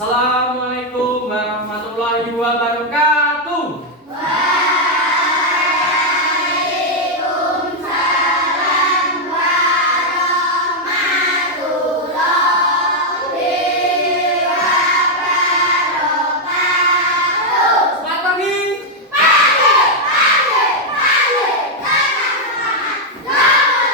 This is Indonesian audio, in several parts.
Assalamualaikum warahmatullahi wabarakatuh. Waalaikumsalam warahmatullahi wabarakatuh. Selamat pagi.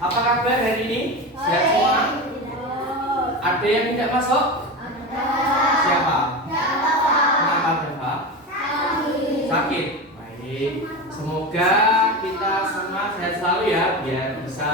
Apa kabar hari ini? Sehat semua? Ada yang tidak masuk? Siapa? Kenapa Bapak? Sakit. Baik. Semoga kita semua sehat selalu ya, biar bisa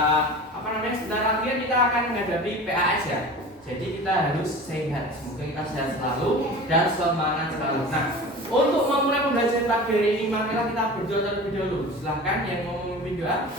sebentar lagi kan kita akan menghadapi PAS ya. Jadi kita harus sehat. Semoga kita sehat selalu dan semangat selalu. Nah, untuk memulai pembelajaran pagi hari ini, marilah kita berdoa terlebih dahulu. Silahkan yang mau memimpin doa.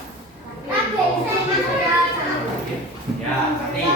Ya, nanti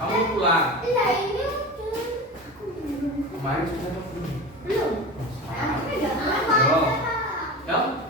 kamu pulang. Kemarin sudah belum? Yo.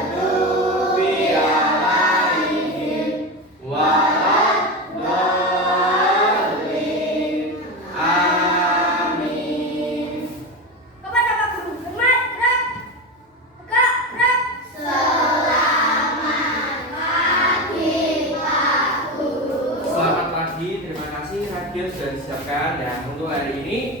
Sudah disiapkan dan untuk hari ini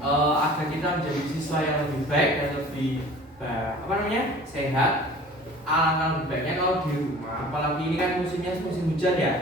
agar kita menjadi siswa yang lebih baik dan lebih sehat. Alangkah lebih baiknya kalau di rumah, apalagi ini kan musim hujan ya.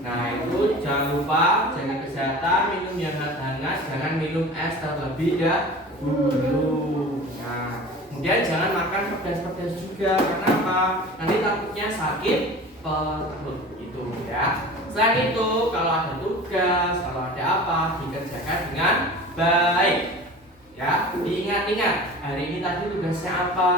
Nah itu jangan lupa jaga kesehatan, minum yang hangat, jangan minum es terlebih dahulu. Nah kemudian jangan makan pedas-pedas juga, karena apa? Nanti takutnya sakit perut gitu ya. Selain itu, kalau ada tugas, kalau ada apa, dikerjakan dengan baik. Ya, diingat-ingat. Hari ini tadi tugasnya apa,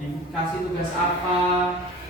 dikasih tugas apa,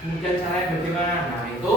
kemudian caranya bagaimana. Nah, itu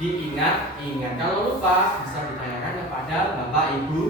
diingat-ingat. Kalau lupa, bisa ditanyakan kepada Bapak Ibu.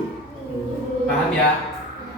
Paham ya?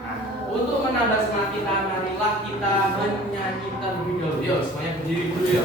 Nah, untuk menambah semangat kita, marilah kita menyanyikan video. Yuk, semuanya berdiri dulu yuk.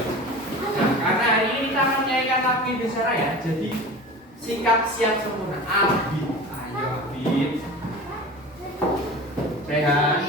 Nah, karena hari ini kita akan menyanyikan lagu Indonesia ya, jadi sikap siap sempurna. Abid, ayo Abid. Rehan,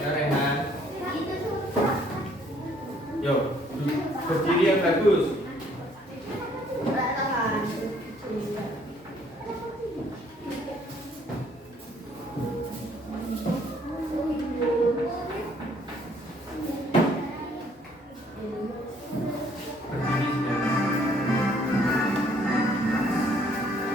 ya Rehan. Yo, berdiri yang bagus.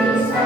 Bisa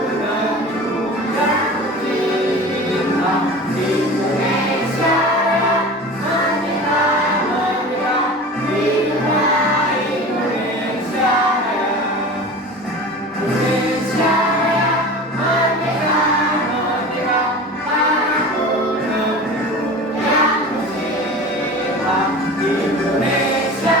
Indonesia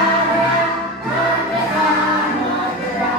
merdeka, merdeka,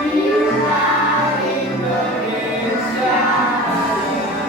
inilah Indonesia Raya.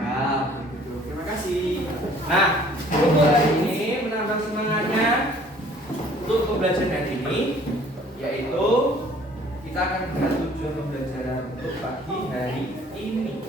Ya, begitu. Terima kasih. Nah, untuk hari ini menambah semangatnya untuk pembelajaran hari ini, yaitu kita akan melihat tujuan pembelajaran untuk pagi hari ini.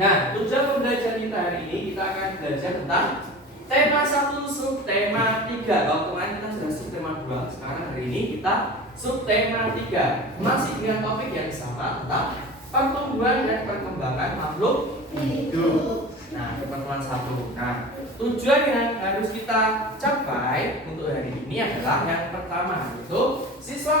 Nah, tujuan pembelajaran kita hari ini kita akan belajar tentang tema 1, subtema 3. Kalau kemarin kita sudah subtema 2, sekarang hari ini kita subtema 3. Masih dengan topik yang sama tentang pertumbuhan dan perkembangan makhluk hidup. Nah, pertemuan 1. Nah, tujuan yang harus kita capai untuk hari ini adalah yang pertama, yaitu siswa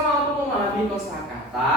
mampu memahami kosakata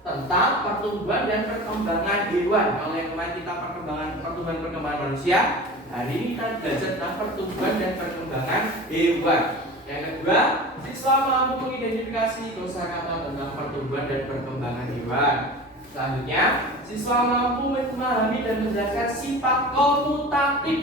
tentang pertumbuhan dan perkembangan hewan. Kalau yang kemarin kita pertumbuhan manusia, hari ini kita belajar tentang pertumbuhan dan perkembangan hewan. Yang kedua, siswa mampu mengidentifikasi kosakata tentang pertumbuhan dan perkembangan hewan. Selanjutnya, siswa mampu memahami dan menjelaskan sifat komutatif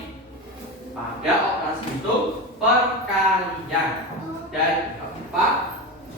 pada operasi hitung perkalian. Dan keempat,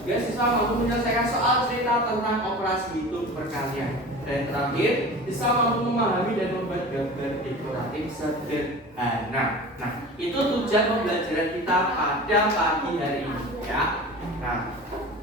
juga siswa mampu menyelesaikan soal cerita tentang operasi hitung perkalian. Dan terakhir, siswa mampu memahami dan membuat gambar dekoratif sederhana. Nah, itu tujuan pembelajaran kita pada pagi hari ini, ya. Nah,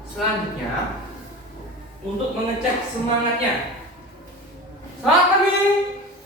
selanjutnya untuk mengecek semangatnya. Selamat pagi.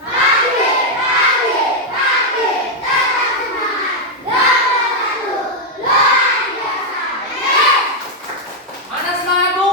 Pagi, pagi, pagi, tetap semangat. Nomor 1, luar biasa. Yes. Mana semangatmu?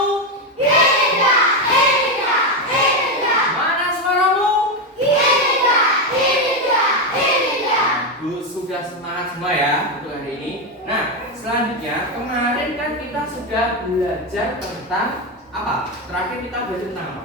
Ini dia, ini dia, ini dia. Mana suaramu? Ini dia, ini dia, ini dia. Bagus, sudah semangat semua ya untuk hari ini. Nah, selanjutnya kemarin kan kita sudah belajar tentang apa? Terakhir kita belajar tentang apa?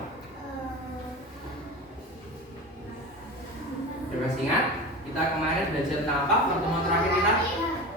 Coba ingat, kita kemarin belajar tentang apa? Pertemuan terakhir kita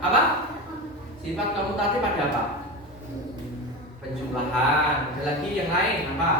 apa? Sifat komutatif ada apa? Penjumlahan. Ada lagi yang lain apa?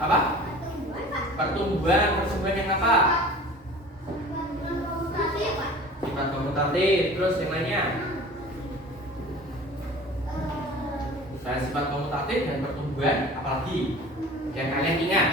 Apa? Pertumbuhan yang apa? Sifat komutatif. Terus yang lainnya? Selain sifat komutatif dan pertumbuhan, apalagi yang kalian ingat?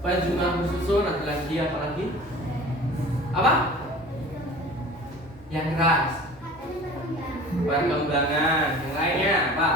Penjumlahan bersusun, ada lagi apa lagi? Apa? Yang keras. Perkembangan. Yang lainnya apa?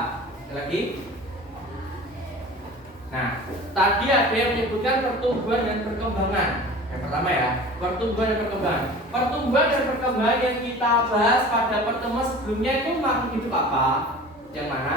Ada lagi? Nah, tadi ada yang menyebutkan pertumbuhan dan perkembangan. Yang pertama ya, pertumbuhan dan perkembangan. Pertumbuhan dan perkembangan yang kita bahas pada pertemuan sebelumnya itu makhluk hidup apa? Yang mana?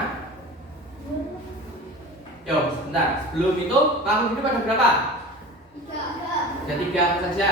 Yo, sebentar. Sebelum itu makhluk hidup ada berapa? Ada 3 apa saja?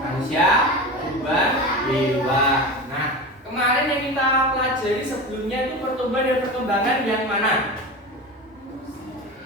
Manusia, tumbuhan, hewan. Nah, kemarin yang kita pelajari sebelumnya itu pertumbuhan dan perkembangan yang mana?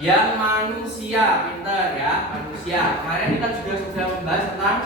Yang manusia, pinter ya, manusia. Kemarin kita juga sudah membahas tentang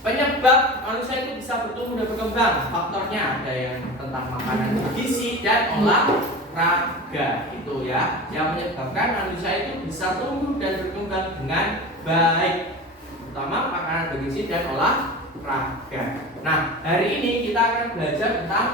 penyebab manusia itu bisa bertumbuh dan berkembang. Faktornya ada yang tentang makanan bergizi dan olahraga, itu ya, yang menyebabkan manusia itu bisa tumbuh dan berkembang dengan baik, terutama makanan bergizi dan olahraga. Nah, hari ini kita akan belajar tentang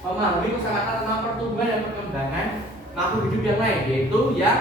memahami kosakata tentang pertumbuhan dan perkembangan makhluk hidup yang lain, yaitu ya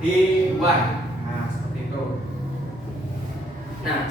hewan. Nah, seperti itu. Nah,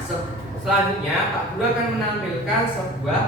selanjutnya Pak Guru akan menampilkan sebuah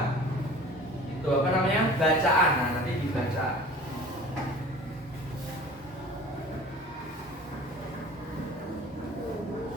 itu apa namanya? Bacaan. Nah, nanti dibaca.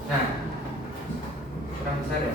Nah, kurang besar ya.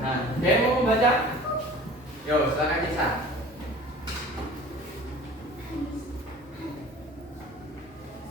Nah, dia mau membaca? Yo, silakan Cisa.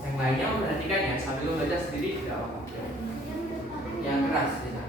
Yang lainnya memperhatikan ya, sambil membaca sendiri tidak apa-apa. Yang keras, Cisa.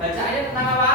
Bacaannya tentang apa?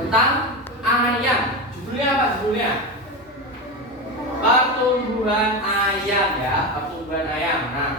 Tentang ayam. Judulnya apa judulnya? Pertumbuhan ayam ya, pertumbuhan ayam. Nah,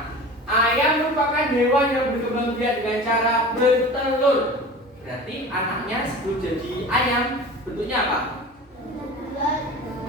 ayam merupakan hewan yang berkembang biak dengan cara bertelur. Berarti anaknya sebelum jadi ayam bentuknya apa?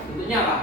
Bentuknya apa?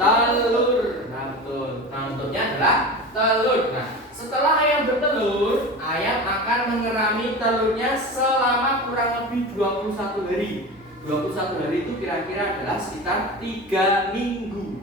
Telur. Nah, betul. Nah, bentuknya adalah telur. Nah, setelah ayam bertelur, ayam akan mengerami telurnya selama kurang lebih 21 hari. 21 hari itu kira-kira adalah sekitar 3 minggu.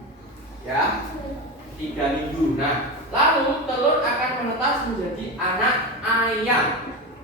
Ya. 3 minggu. Nah, lalu telur akan menetas menjadi anak ayam.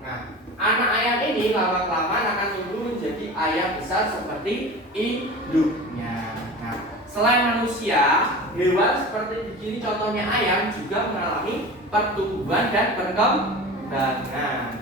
Nah, anak ayam ini lama-kelamaan akan tumbuh menjadi ayam besar seperti induknya. Nah, selain manusia, hewan seperti begini contohnya ayam juga mengalami pertumbuhan dan perkembangan.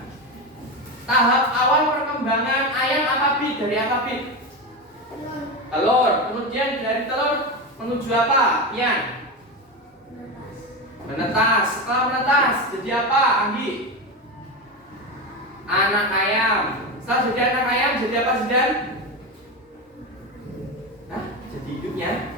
Tahap awal perkembangan ayam apa Bit? Dari apa Bit? Telur. Kemudian dari telur menuju apa? Ian? Menetas. Setelah menetas jadi apa Anggi? Anak ayam. Setelah jadi anak ayam jadi apa Zidan? Nah, jadi hidupnya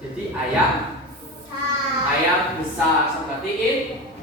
jadi ayam besar seperti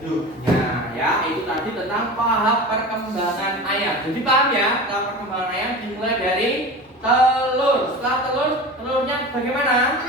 induknya ya. Itu tadi tentang tahap perkembangan ayam. Jadi paham ya, tahap perkembangan ayam dimulai dari telur. Setelah telur, telurnya bagaimana?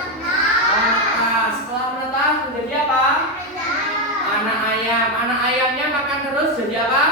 Menetas. Setelah menetas menjadi apa? Anak ayam. Anak ayamnya makan terus jadi apa?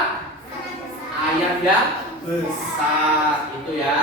Ayam yang besar. Itu ya.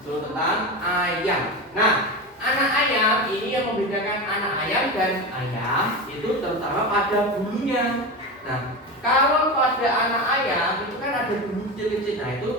Itu tentang ayam. Nah, anak ayam ini yang membedakan anak ayam dan ayam itu terutama pada bulunya. Nah, kalau pada anak ayam itu kan ada bulu kecil-kecil. Nah, itu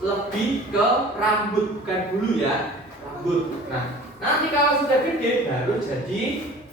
lebih ke rambut, bukan bulu ya, rambut. Nah, nanti kalau sudah gede baru jadi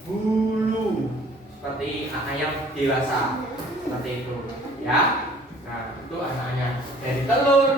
bulu seperti ayam dewasa seperti itu ya. Nah, itu anak ayam dari telur,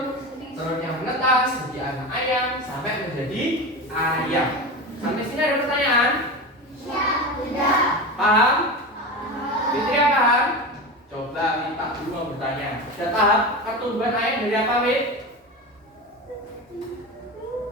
telurnya menetas jadi anak ayam sampai menjadi ayam. Sampai sini ada pertanyaan? Paham? Fitria paham? Coba minta dulu mau bertanya. Ada tahap pertumbuhan ayam dari apa, Wit?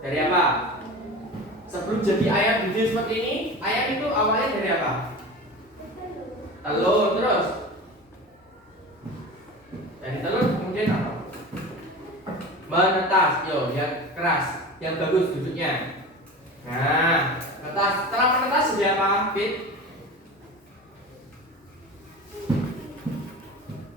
Dari apa? Sebelum jadi ayam gede seperti ini, ayam itu awalnya dari apa? Telur, terus dari telur kemudian apa? Menetas, yo, yang keras, yang bagus duduknya. Nah, menetas. Setelah menetas jadi apa, Fit?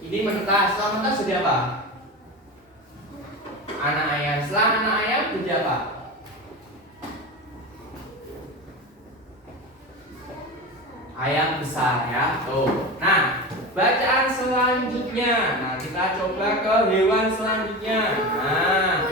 Ini menetas. Setelah menetas jadi apa? Anak ayam. Setelah anak ayam jadi apa? Ayam besar ya. Tuh. Nah, bacaan selanjutnya. Nah, kita coba ke hewan selanjutnya. Nah,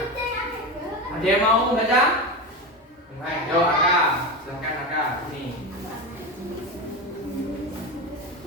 ada yang mau baca? Ayo Aka, silakan Aka. Ini.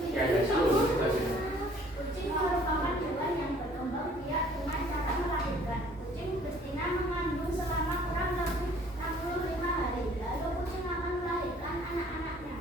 Ya, ya, suruh kita baca. Kucing merupakan hewan yang berkembang biak dengan cara melahirkan. Kucing betina mengandung selama kurang lebih 65 hari. Lalu kucing akan melahirkan anak-anaknya.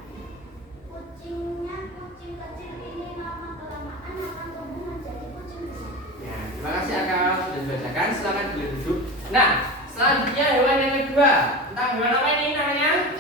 Kucing kecil ini lama-kelamaan akan tumbuh menjadi kucing besar. Ya, terima kasih Aka sudah dibacakan. Silakan boleh duduk. Nah, selanjutnya hewan yang kedua. Tentang hewan apa ini namanya?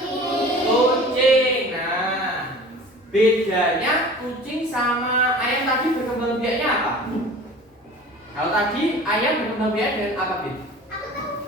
Kucing. Nah, bedanya kucing sama ayam tadi berkembang biaknya apa? Kalau tadi ayam berkembang biak dengan apa, Bit?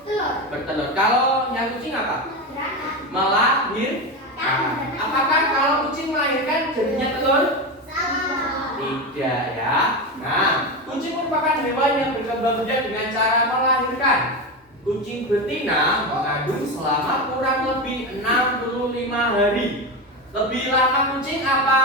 Telur. Bertelur. Kalau yang kucing apa? Beranak. Melahirkan. Apakah kalau kucing melahirkan jadinya telur? Sama. Tidak ya. Nah, kucing merupakan hewan yang berkembang biak dengan cara melahirkan. Kucing betina mengandung selama kurang lebih 65 hari. Lebih lama kucing apa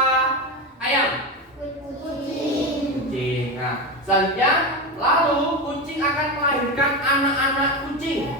ayam? Kucing. Nah, selanjutnya lalu kucing akan melahirkan anak-anak kucing.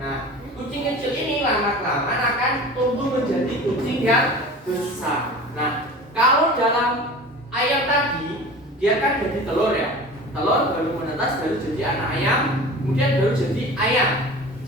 Nah, kucing kecil ini lama-kelamaan akan tumbuh menjadi kucing yang besar. Nah, kalau dalam ayam tadi dia kan jadi telur ya. Telur baru menetas baru jadi anak ayam, kemudian baru jadi ayam.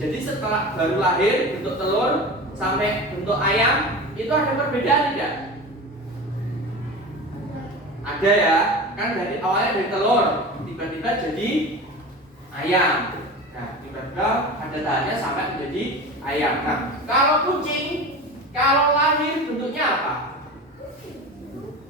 Jadi setelah baru lahir bentuk telur sampai bentuk ayam itu ada perbedaan tidak? Ada ya, kan dari awalnya dari telur, tiba-tiba jadi ayam. Nah, tiba-tiba ada tahannya sampai menjadi ayam. Nah, kalau kucing, kalau lahir bentuknya apa?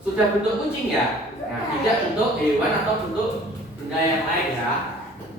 Sudah bentuk kucing ya? Nah, tidak bentuk hewan atau bentuk benda yang lain ya.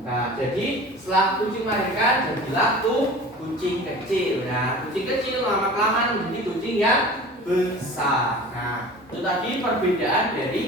Nah, jadi setelah kucing melahirkan, jadilah tuh kucing kecil. Nah, kucing kecil lama-kelamaan menjadi kucing yang besar. Nah, itu tadi perbedaan dari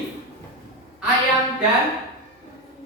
ayam dan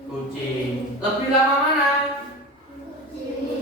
kucing. Lebih lama mana?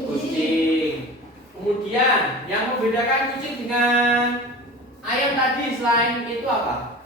Kucing. Kemudian yang membedakan kucing dengan ayam tadi selain itu apa?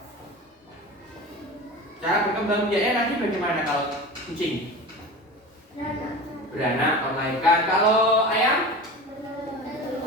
Cara berkembang biaknya nanti bagaimana kalau kucing? Beranak, melahirkan. Kalau ayam?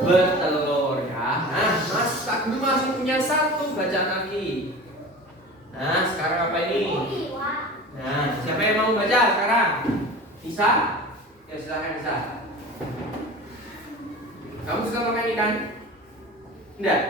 Bertelur ya. Nah, Mas Kak Guru masih punya satu bacaan lagi. Nah, sekarang apa ini? Nah, siapa yang mau baca sekarang? Bisa? Ya silakan bisa. Kamu suka makan ikan? Enggak?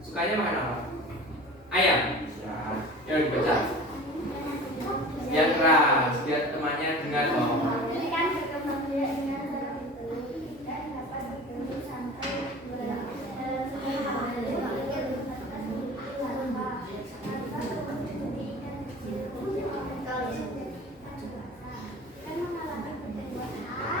Sukanya makan apa? Ayam? Ya, dibaca. Yang keras, biar temannya dengar loh.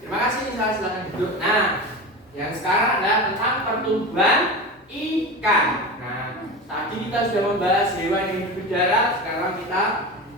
Terima kasih, silakan duduk. Nah, yang sekarang adalah tentang pertumbuhan ikan. Nah, tadi kita sudah membahas hewan yang hidup di darat, sekarang kita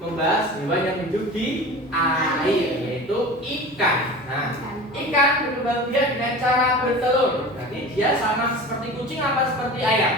membahas hewan yang hidup di air, yaitu ikan. Nah, ikan berkembang biak dengan cara bertelur. Jadi dia sama seperti kucing apa seperti ayam?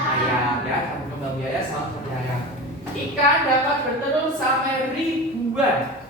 Ayam ya, berkembang biaknya sama seperti ayam. Ikan dapat bertelur sampai ribuan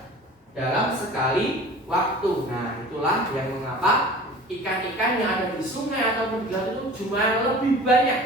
dalam sekali waktu. Nah, itulah yang mengapa ikan-ikan yang ada di sungai ataupun di laut itu jumlahnya lebih banyak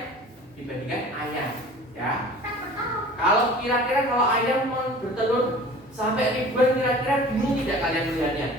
dibandingkan ayam. Ya. Kalau kira-kira kalau ayam bertelur sampai ribuan, kira-kira bingung tidak kalian melihatnya?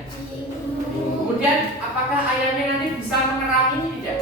Kemudian, apakah ayamnya nanti bisa mengerami? Tidak.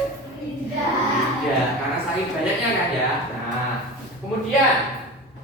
Tidak, karena saking banyaknya kan ya. Nah, kemudian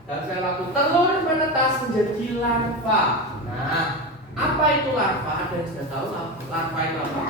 dalam sekali waktu telur menetas menjadi larva. Nah, apa itu larva? Ada yang sudah tahu larva itu apa?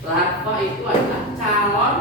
Larva itu adalah calon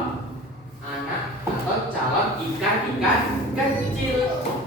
anak atau calon ikan-ikan kecil.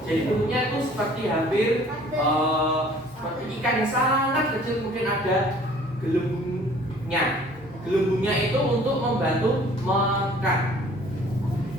Jadi bentuknya itu seperti hampir seperti ikan yang sangat kecil, mungkin ada gelembungnya. Gelembungnya itu untuk membantu makan.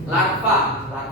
Larva.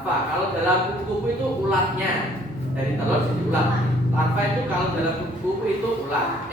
Kalau dalam kupu-kupu itu ulatnya. Dari telur jadi ulat. Larva itu kalau dalam kupu-kupu itu ulat.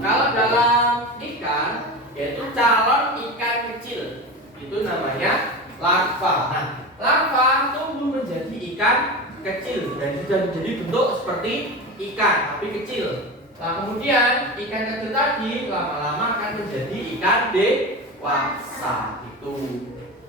Kalau dalam ikan yaitu calon ikan kecil. Itu namanya larva. Nah, larva tumbuh menjadi ikan kecil dan sudah menjadi bentuk seperti ikan tapi kecil. Nah, kemudian ikan kecil tadi lama-lama akan menjadi ikan dewasa. Itu.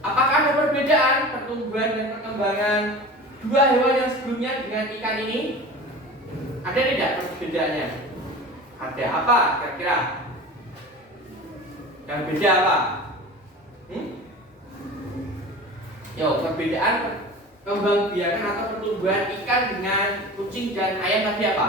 Apakah ada perbedaan pertumbuhan dan perkembangan dua hewan yang sebelumnya dengan ikan ini? Ada tidak perbedaannya? Ada. Apa kira-kira? Yang beda apa? Yo, perbedaan kembang biakan atau pertumbuhan ikan dengan kucing dan ayam tadi apa?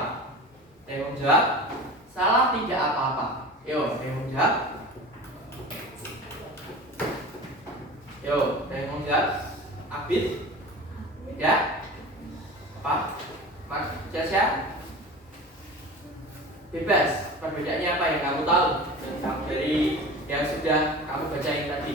Saya mau jawab. Salah tidak apa-apa. Yo, saya mau jawab. Yo, saya mau jawab. Abid? Ya? Apa? Mas Jasya? Bebas. Perbedaannya apa yang kamu tahu? Dari yang sudah kamu bacain tadi.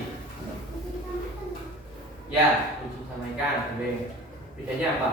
Ya, kucing sama ikan. Bedanya apa?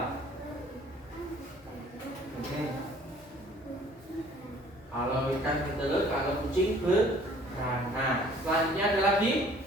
Kalau ikan bertelur, kalau kucing beranak. Selanjutnya ada lagi.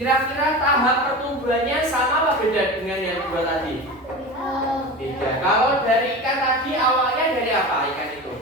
Kira-kira tahap pertumbuhannya sama apa beda dengan yang dua tadi? Beda. Kalau dari ikan tadi awalnya dari apa ikan itu?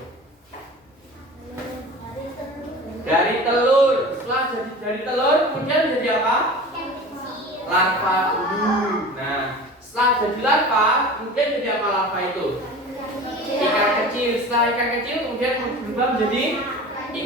Dari telur. Setelah jadi dari telur kemudian jadi apa? Larva dulu. Nah, setelah jadi larva kemudian jadi apa larva itu? Ikan kecil. Setelah ikan kecil kemudian berubah menjadi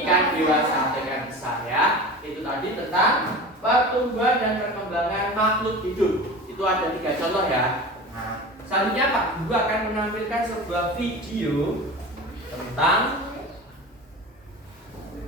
ikan dewasa, ikan besar ya. Itu tadi tentang pertumbuhan dan perkembangan makhluk hidup. Itu ada 3 contoh ya. Selanjutnya Pak Guru akan menampilkan sebuah video tentang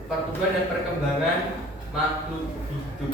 pertumbuhan dan perkembangan makhluk hidup.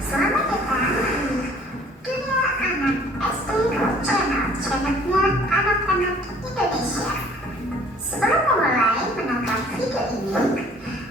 Selamat datang di Dunia Anak SD channelnya anak-anak Indonesia. Sebelum memulai menonton video ini,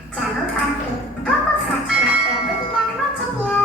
jangan lupa klik tombol subscribe dan bunyikan loncengnya.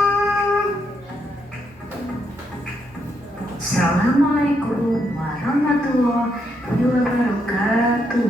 Assalamualaikum warahmatullahi wabarakatuh.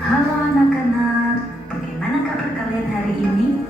Halo anak-anak, bagaimana kabar kalian hari ini?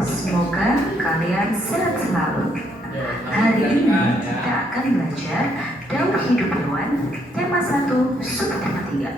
Semoga kalian sehat selalu. Hari ini kita akan belajar daur hidup hewan, tema 1, subtema 3.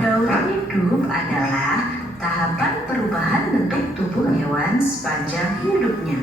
Daur hidup adalah tahapan perubahan bentuk tubuh hewan sepanjang hidupnya.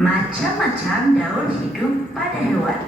Macam-macam daur hidup pada hewan.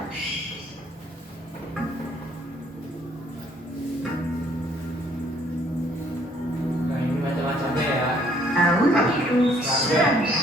Nah, ini macam-macamnya ya. Daur hidup serangga.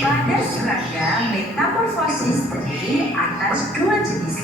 Pada serangga, metamorfosis terdiri atas 2 jenis,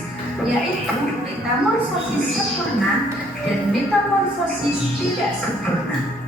yaitu metamorfosis sempurna dan metamorfosis tidak sempurna.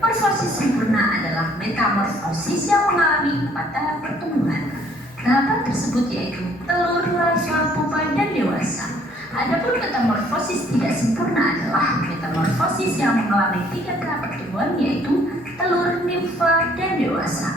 Metamorfosis sempurna adalah metamorfosis yang mengalami 4 tahap pertumbuhan. Tahapan tersebut yaitu telur, larva, pupa, dan dewasa. Adapun metamorfosis tidak sempurna adalah metamorfosis yang mengalami 3 tahap pertumbuhan yaitu telur, nimfa, dan dewasa.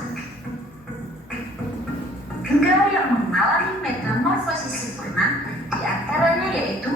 Negara yang mengalami metamorfosis sempurna diantaranya yaitu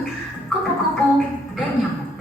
kupu-kupu dan nyamuk.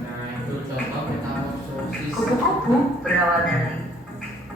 Nah, itu contoh metamorfosis. Kupu-kupu berawal dari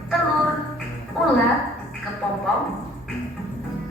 telur, ulat, kepompong,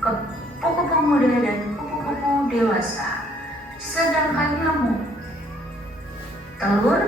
kupu-kupu muda, dan kupu-kupu dewasa. Sedangkan nyamuk, telur,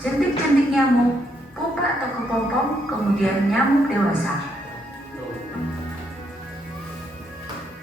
jentik-jentik nyamuk, pupa atau kepompong, kemudian nyamuk dewasa.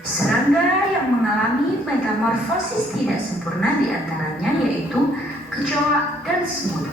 Serangga yang mengalami metamorfosis tidak sempurna diantaranya yaitu kecoa dan semut.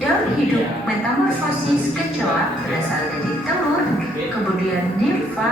Daur hidup metamorfosis kecoa berasal dari telur, kemudian nimfa,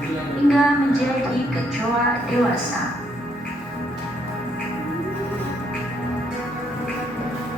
hingga menjadi kecoa dewasa.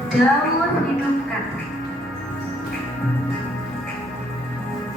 Daur hidup katak.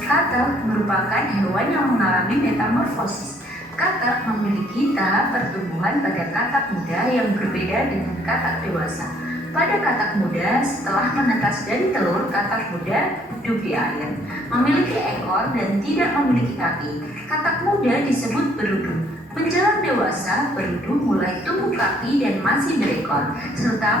Katak merupakan hewan yang mengalami metamorfosis. Katak memiliki tahap pertumbuhan pada katak muda yang berbeda dengan katak dewasa. Pada katak muda, setelah menetas dari telur, katak muda hidup di air, memiliki ekor dan tidak memiliki kaki. Katak muda disebut berudu. Menjelang dewasa, berudu mulai tumbuh kaki dan masih berekor, serta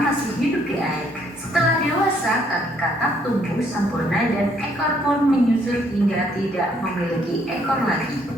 masih hidup di air. Setelah dewasa, kaki katak tumbuh sempurna dan ekor pun menyusut hingga tidak memiliki ekor lagi.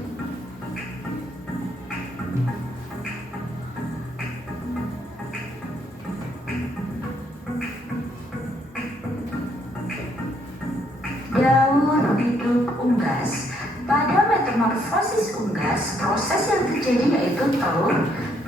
Daur hidup unggas. Pada metamorfosis unggas, proses yang terjadi yaitu telur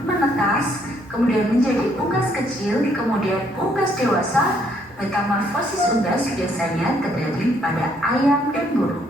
menetas, kemudian menjadi unggas kecil, kemudian unggas dewasa. Metamorfosis unggas biasanya terjadi pada ayam dan burung.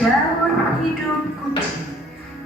Daur hidup kucing.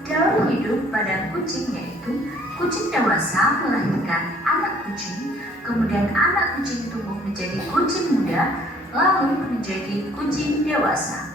Daur hidup pada kucing yaitu kucing dewasa melahirkan anak kucing, kemudian anak kucing tumbuh menjadi kucing muda, lalu menjadi kucing dewasa.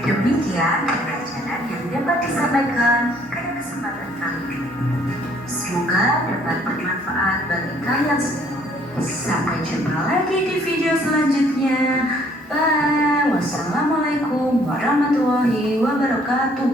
Demikian pembelajaran yang dapat disampaikan pada kesempatan kali ini. Semoga dapat bermanfaat bagi kalian semua. Sampai jumpa lagi di video selanjutnya. Bye. Wassalamualaikum warahmatullahi wabarakatuh.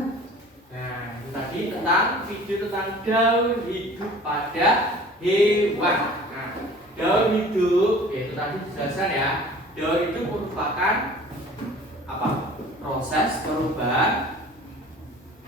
Nah, itu tadi tentang daun hidup pada hewan. Nah, daun hidup yaitu tadi dijelaskan ya. Daun hidup merupakan apa? Proses perubahan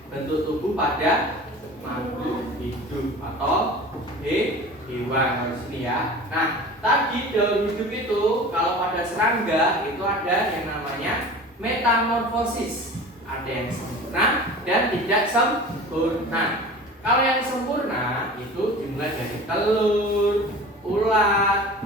bentuk tubuh pada makhluk hidup atau hewan di sini ya. Nah, tadi daun hidup itu kalau pada serangga itu ada yang namanya metamorfosis. Ada yang sempurna dan tidak sempurna. Kalau yang sempurna itu dimulai dari telur, ulat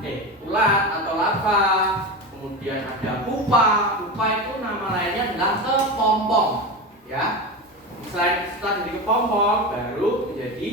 atau larva, kemudian ada pupa. Pupa itu nama lainnya adalah kepompong, ya. Setelah dari kepompong baru menjadi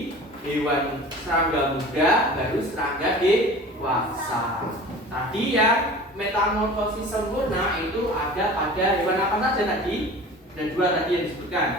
hewan serangga muda, baru serangga dewasa. Tadi yang metamorfosis sempurna itu ada pada hewan apa saja tadi? Ada dua tadi yang disebutkan.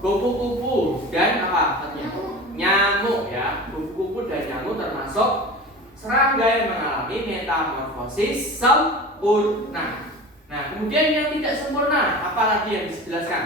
Kupu-kupu dan apa katanya? Nyamuk ya. Kupu-kupu dan nyamuk termasuk serangga yang mengalami metamorfosis sempurna. Nah, kemudian yang tidak sempurna apa lagi yang dijelaskan?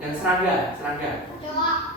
Yang serangga.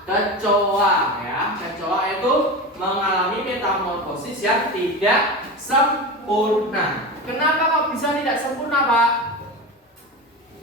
Kecoa ya. Kecoa itu mengalami metamorfosis yang tidak sempurna. Kenapa kok bisa tidak sempurna, Pak?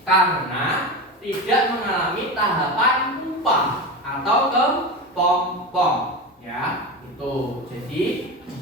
Karena tidak mengalami tahapan pupa atau kepompong ya. Itu. Jadi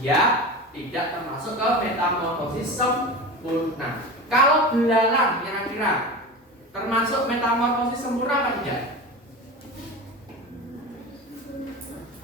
dia tidak termasuk ke metamorfosis sempurna. Kalau belalang kira-kira termasuk metamorfosis sempurna apa tidak?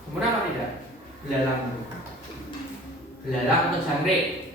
Sempurna apa tidak? Belalang atau jangkrik.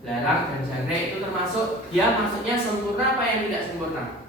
Belalang dan jangkrik itu termasuk dia maksudnya sempurna apa yang tidak sempurna?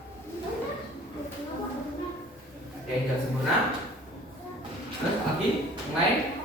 Ada yang tidak sempurna. Terus lagi mulai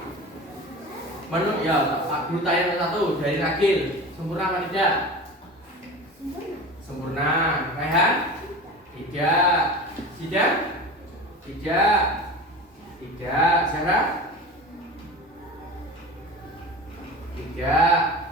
menurut ya Pak Guru tanya satu dari Ragil, sempurna apa tidak? Sempurna. Rehan? Tidak. Sidang? Tidak. Sarah? Tidak.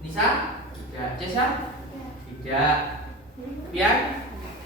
Nisa? Tidak. Cesa? Tidak. Pian?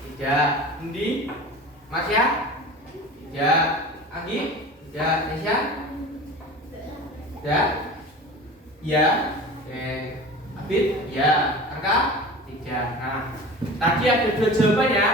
Tidak. Undi? Masya? Tidak. Anggi? Tidak. Nesya? Tidak. Ya. Abid? Ya. Arka? Tidak. Nah, tadi ada dua jawaban ya.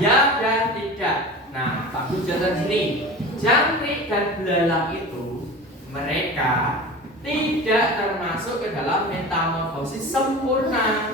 Ya dan tidak. Nah, Pak Guru jelasan sini. Jangkrik dan belalang itu mereka tidak termasuk ke dalam metamorfosis sempurna.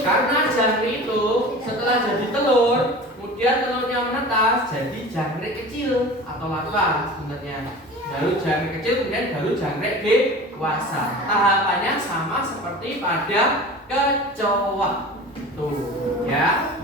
Karena jangkrik itu setelah jadi telur, kemudian telurnya menetas jadi jangkrik kecil atau larva sebenarnya. Baru jangkrik kecil kemudian baru jangkrik dewasa. Tahapannya sama seperti pada kecoa. Tuh, ya.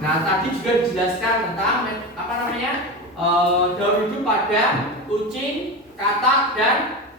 Nah, tadi juga dijelaskan tentang apa namanya? Daun hidup pada kucing, katak dan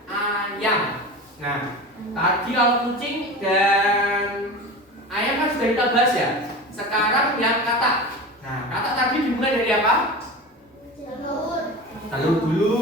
ayam. Nah, tadi kalau kucing dan ayam kan sudah kita bahas ya. Sekarang yang katak. Nah, katak tadi dimulai dari apa? Telur dulu.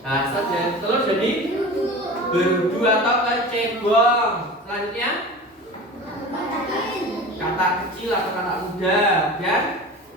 Nah, setelah telur jadi berudu atau kecebong. Selanjutnya katak kecil atau katak muda dan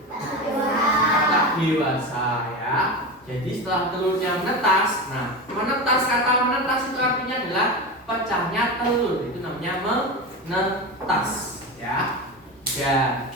katak dewasa ya. Jadi setelah telurnya menetas, nah kata menetas itu artinya adalah pecahnya telur, itu namanya menetas ya. Dan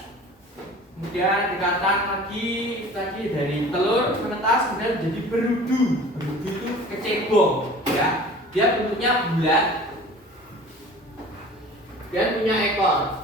kemudian dikatakan lagi tadi dari telur menetas kemudian menjadi berudu. Berudu itu kecebong ya. Dia bentuknya bulat dan punya ekor.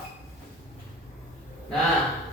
Nah,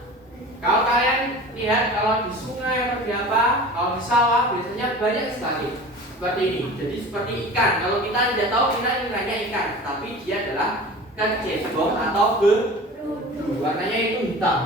kalau kalian lihat kalau di sungai atau di apa, kalau di sawah biasanya banyak sekali seperti ini. Jadi seperti ikan. Kalau kita tidak tahu kita nanya ikan, tapi dia adalah kecebong atau berudu. Warnanya itu hitam.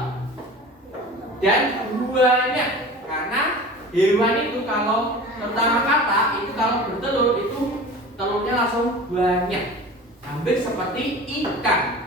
Dan banyak karena hewan itu kalau terutama katak itu kalau bertelur itu telurnya langsung banyak. Hampir seperti ikan.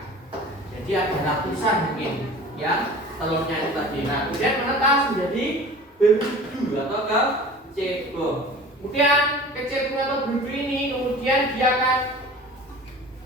Jadi ada ratusan mungkin ya telurnya itu tadi. Nah, kemudian menetas menjadi berudu atau kecebong. Kemudian kecebong atau berudu ini kemudian dia akan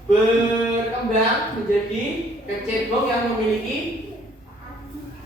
berkembang menjadi kecebong yang memiliki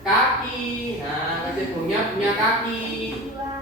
kaki. Nah, kecebongnya punya kaki. Dua.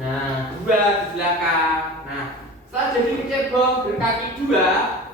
Nah, dua di belakang. Nah, setelah jadi kecebong berkaki dua,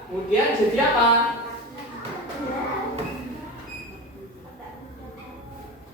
kemudian jadi apa?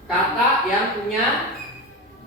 Katak yang punya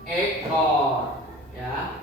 ekor, ya.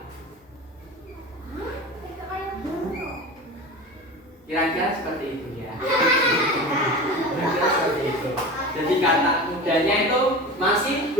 Kira-kira seperti itu ya. Kira-kira seperti itu. Jadi katak mudanya itu masih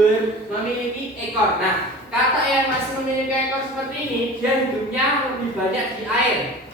memiliki ekor. Nah, katak yang masih memiliki ekor seperti ini, dia hidupnya lebih banyak di air.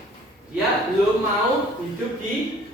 Dia belum mau hidup di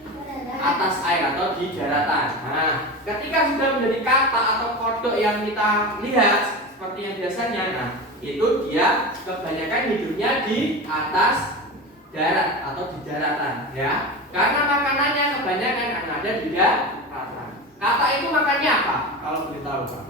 atas air atau di daratan. Nah, ketika sudah menjadi katak atau kodok yang kita lihat seperti yang biasanya, nah itu dia kebanyakan hidupnya di atas darat atau di daratan, ya. Karena makanannya kebanyakan akan ada di daratan. Katak itu makannya apa? Kalau boleh tahu, Pak.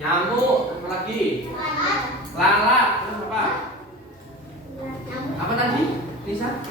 Nyamuk, apa lagi? Lalat, terus apa? Apa tadi? Lisa?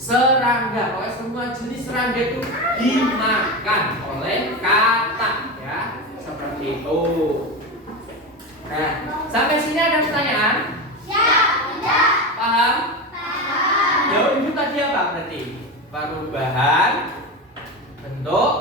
Serangga. Pokoknya semua jenis serangga itu dimakan oleh katak, ya. Seperti itu. Nah, sampai sini ada pertanyaan? Ya, tidak. Paham? Daun hidup tadi apa berarti? Perubahan bentuk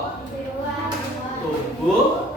tubuh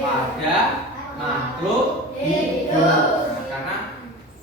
pada makhluk hidup. Nah, karena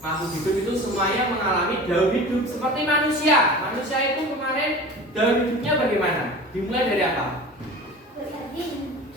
makhluk hidup itu semuanya mengalami daun hidup seperti manusia. Manusia itu kemarin daun hidupnya bagaimana? Dimulai dari apa?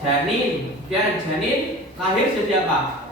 Janin. Dan janin lahir jadi apa?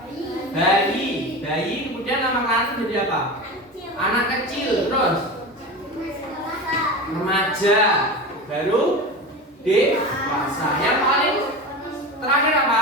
Bayi. Bayi kemudian lama-lama jadi apa? Anak kecil. Terus remaja, baru dewasa. Yang paling terakhir apa?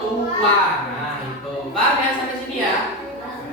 Tua. Nah, itu. Paham ya sampai sini ya?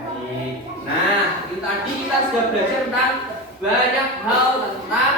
Baik. Nah, itu tadi kita sudah belajar tentang banyak hal tentang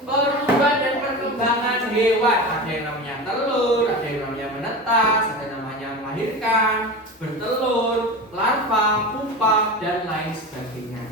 perubahan dan perkembangan hewan. Ada yang namanya telur, ada yang namanya menetas, ada yang namanya melahirkan, bertelur, larva, pupa, dan lain sebagainya.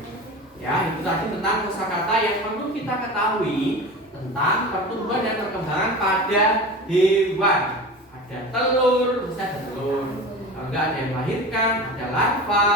Ya, itu tadi tentang kosakata yang perlu kita ketahui tentang pertumbuhan dan perkembangan pada hewan. Ada telur, bisa ada telur. Kalau enggak ada yang melahirkan, ada larva,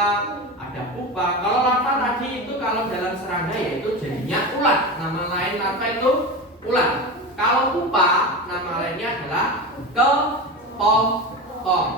ada pupa. Kalau larva tadi itu kalau dalam serangga yaitu jadinya ulat. Nama lain larva itu ulat. Kalau pupa, nama lainnya adalah kepompong.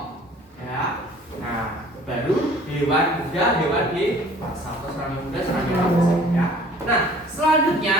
Ya. Nah, baru hewan muda, hewan dewasa atau serangga muda, serangga dewasa. Ya. Nah, selanjutnya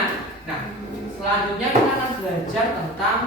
kita akan belajar tentang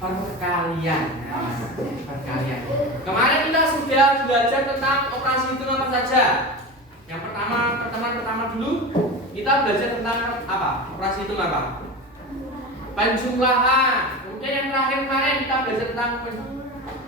perkalian. Nah, perkalian. Kemarin kita sudah belajar tentang operasi hitung apa saja. Yang pertama dulu kita belajar tentang apa? Operasi hitung apa? Penjumlahan. Kemudian yang terakhir kemarin kita belajar tentang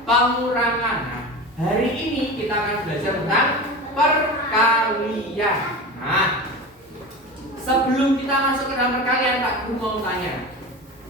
pengurangan. Nah, hari ini kita akan belajar tentang perkalian. Nah, sebelum kita masuk ke dalam perkalian, Pak Guru mau tanya.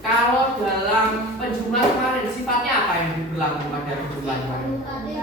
Kalau dalam penjumlahan kemarin sifatnya apa yang berlaku pada penjumlahan kemarin?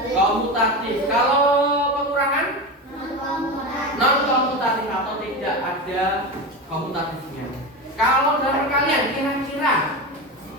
Komutatif. Kalau pengurangan? Non komutatif atau tidak ada komutatifnya. Kalau dalam perkalian kira-kira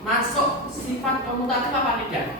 masuk sifat komutatif apa tidak?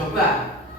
Coba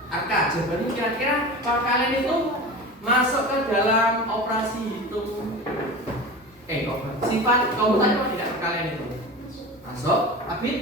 Arka, jawabannya kira-kira perkalian itu masuk ke dalam operasi hitung sifat komutatif atau tidak perkalian itu? Masuk, Abid?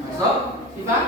Masuk, Sifat?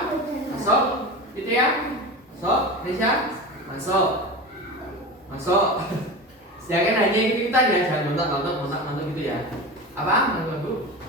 Masuk, Fitria? Masuk, Risha? Masuk. Sedangkan hanya kita ya, jangan nonton gitu ya. Apa? Bantu.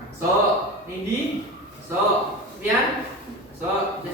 Masuk, Nindi? Masuk, Rian? Masuk,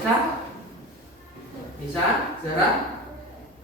Nisa? Zara?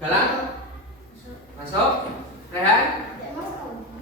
Galang? Masuk, Rehan?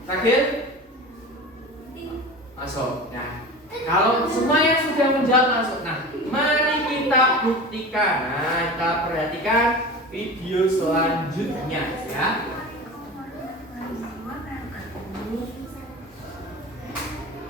Terakhir? Masuk. Nah, kalau semuanya sudah menjawab masuk, nah, mari kita buktikan. Nah, kita perhatikan video selanjutnya ya.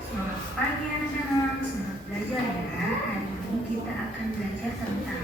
Selamat pagi anak-anak, selamat belajar ya. Hari ini kita akan belajar tentang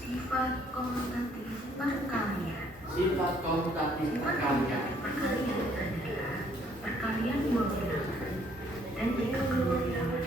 sifat komutatif perkalian. Sifat komutatif perkalian. Perkalian adalah perkalian dua bilangan dan jika kedua bilangan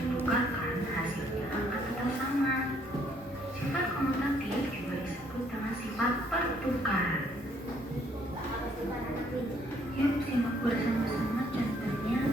Yuk simak bersama-sama contohnya.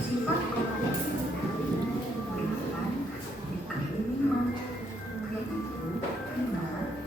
Sifat komunikasi 8 dikali 5, yaitu 5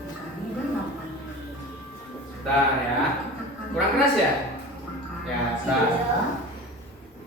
dikali 8. Bentar ya. Kurang keras ya? Ya, bentar.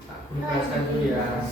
Aku keraskan dulu ya.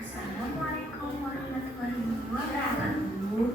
Assalamualaikum warahmatullahi wabarakatuh.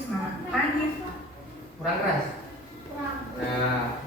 Selamat pagi. Kurang keras?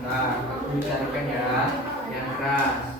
Nah, aku carikan ya yang keras.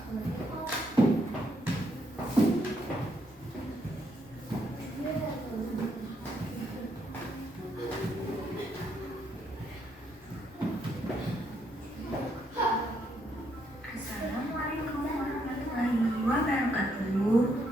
Assalamualaikum warahmatullahi wabarakatuh.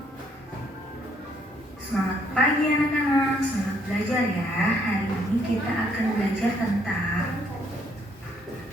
Selamat pagi anak-anak, selamat belajar ya. Hari ini kita akan belajar tentang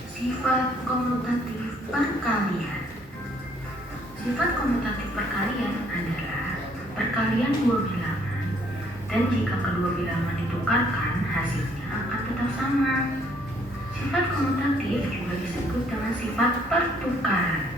sifat komutatif perkalian. Sifat komutatif perkalian adalah perkalian dua bilangan, dan jika kedua bilangan ditukarkan, hasilnya akan tetap sama. Sifat komutatif juga disebut dengan sifat pertukaran.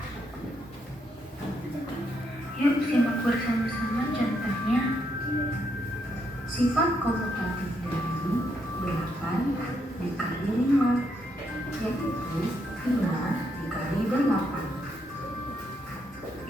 Yuk simak bersama-sama contohnya. Sifat komutatif dari 8 dikali 5, yaitu 5 dikali 8.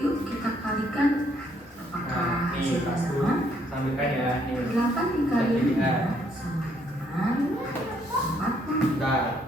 Yuk kita kalikan. Apakah Nih, hasilnya aku sama? tampilkan ya. Nih. 8 dikali Jadi, 5 sama dengan 40. Bentar.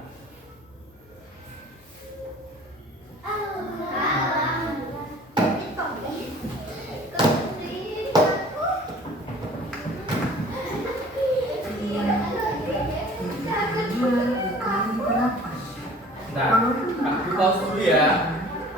Nah, aku pause dulu ya.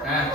Nah,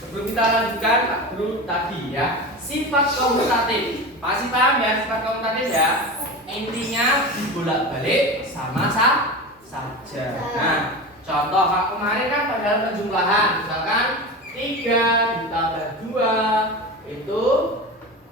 sebelum kita lanjutkan, dulu tadi ya, sifat komutatif. Masih paham ya sifat komutatif ya? Intinya dibolak-balik sama saja. Nah, contoh kemarin kan pada penjumlahan, misalkan 3 ditambah 2 itu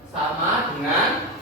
sama dengan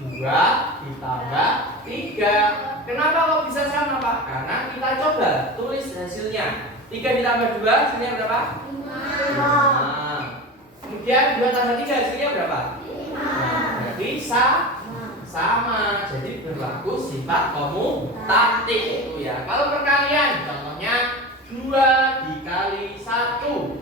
2 ditambah 3. Kenapa kok bisa sama Pak? Karena kita coba tulis hasilnya. 3 ditambah 2 hasilnya berapa? 5. Kemudian 2 tambah 3 hasilnya berapa? 5. Berarti sama. Jadi berlaku sifat komutatif itu ya. Kalau perkalian contohnya 2 dikali 1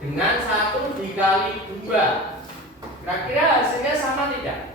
dengan 1 dikali 2. Kira-kira hasilnya sama tidak?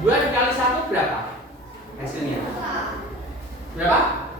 2 dikali 1 berapa? Hasilnya berapa?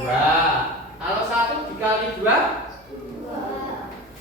2. Kalau 1 dikali 2?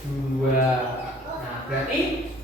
2. Nah, berarti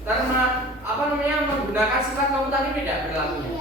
menggunakan sifat komutatif tidak berlakunya?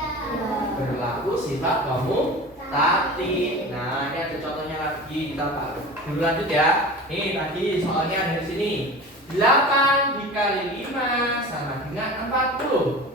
Berlaku sifat komutatif. Nah, ini ada contohnya lagi, kita dulu lanjut ya. Nih tadi soalnya dari sini. 8 dikali 5 sama dengan 40.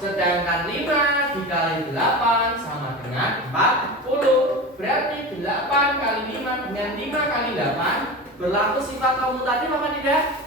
Sedangkan 5 dikali 8 sama dengan 40. Berarti 8 kali 5 dengan 5 kali 8 berlaku sifat komutatif apa tidak?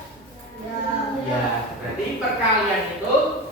Ya, berarti perkalian itu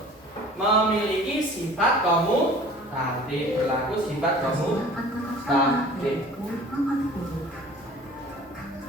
memiliki sifat komutatif. Berlaku sifat komutatif.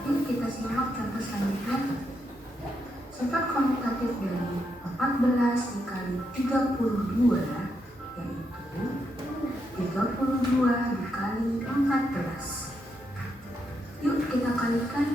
Yuk kita simak contoh selanjutnya. Sifat komutatif dari 14 dikali 32 yaitu 32 dikali 14. Yuk kita kalikan.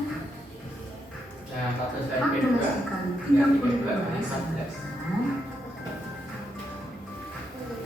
Nah, 14 kali 14 dikali 32 sama dengan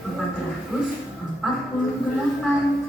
448.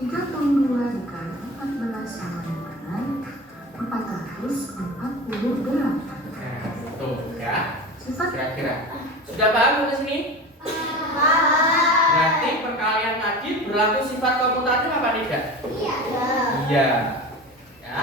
32 dikali 14 sama dengan 448. Nah, tuh ya. Sifat Kira-kira sudah paham sampai sini? Berarti perkalian tadi berlaku sifat komutatif apa tidak? Iya. Ya.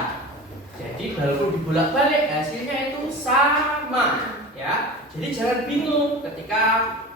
Jadi walaupun dibolak-balik hasilnya itu sama, ya. Jadi jangan bingung ketika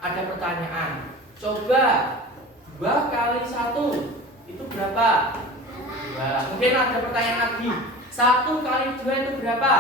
ada pertanyaan. Coba 2 kali 1 itu berapa? 2. Mungkin ada pertanyaan lagi. 1 kali 2 itu berapa?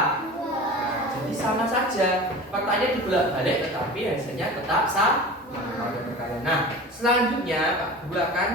Jadi sama saja. Pertanyaan dibolak-balik tetapi hasilnya tetap sama pada perkalian. Nah, selanjutnya Pak Guru akan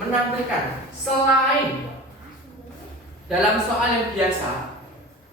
menampilkan selain dalam soal yang biasa,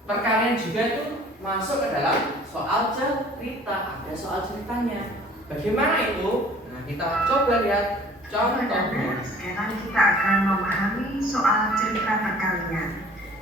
perkalian juga itu masuk ke dalam soal cerita. Ada soal ceritanya. Bagaimana itu? Nah, kita coba lihat contohnya. Sekarang kita akan memahami soal cerita perkalian.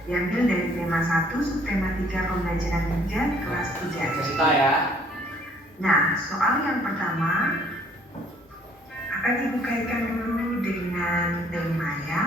Diambil dari tema 1, subtema 3 pembelajaran mudah kelas 3. Cerita ya. Nah, soal yang pertama akan Ibu kaitkan dulu dengan tema ya.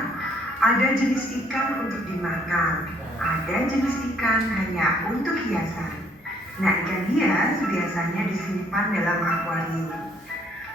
Ada jenis ikan untuk dimakan, ada jenis ikan hanya untuk hiasan. Nah, ikan hias biasanya disimpan dalam akuarium.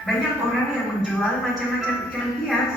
Banyak orang yang menjual macam-macam ikan hias.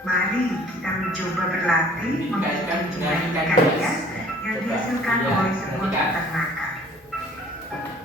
Mari kita mencoba berlatih Dikaitkan dengan ikan ikan hias. hias yang dihasilkan Coba, oleh iya, sebuah perhatikan. peternakan.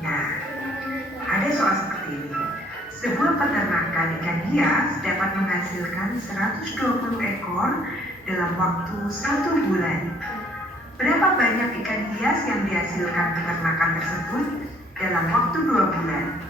Nah, ada soal seperti ini. Sebuah peternakan ikan hias dapat menghasilkan 120 ekor dalam waktu 1 bulan. Berapa banyak ikan hias yang dihasilkan peternakan tersebut dalam waktu 2 bulan?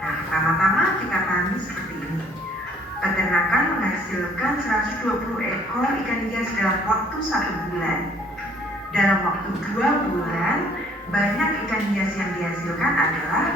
Nah, pertama-tama kita pahami seperti ini. Peternakan menghasilkan 120 ekor ikan hias dalam waktu 1 bulan. Dalam waktu 2 bulan, banyak ikan hias yang dihasilkan adalah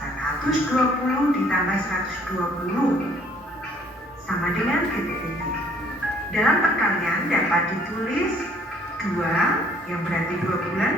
120 ditambah 120 sama dengan titik-titik. Dalam perkalian dapat ditulis 2 yang berarti 2 bulan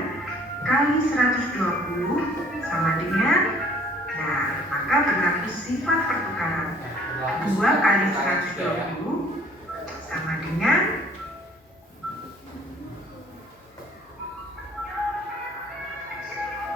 kali 120 sama dengan, nah maka berlaku sifat pertukaran. 2 kali 120 sama dengan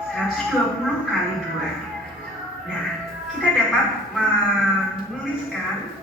120 kali 2. Nah, kita dapat menuliskan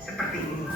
seperti ini.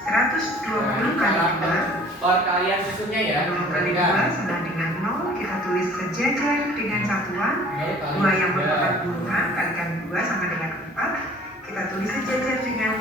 120 kali 2 perkalian susunnya ya. 0 kali 2 sama dengan 0. Kita tulis sejajar dengan satuan. 2 yang merupakan bunga kalikan 2 sama dengan 4. Kita tulis sejajar dengan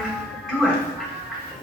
2.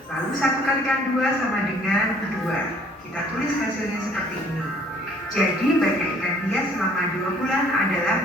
Lalu 1 kalikan 2 sama dengan 2. Kita tulis hasilnya seperti ini. Jadi banyak ikan hias selama 2 bulan adalah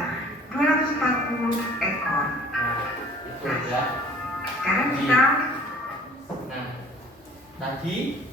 240 ekor. Nah, itu ya. Sekarang kita Nah, tadi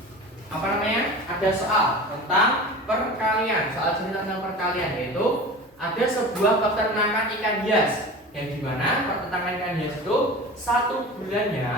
apa namanya? Ada soal tentang perkalian, soal cerita tentang perkalian, yaitu ada sebuah peternakan ikan hias yang dimana peternakan ikan hias itu 1 bulannya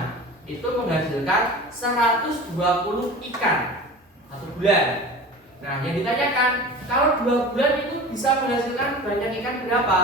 itu menghasilkan 120 ikan 1 bulan. Nah, yang ditanyakan, kalau 2 bulan itu bisa menghasilkan banyak ikan berapa?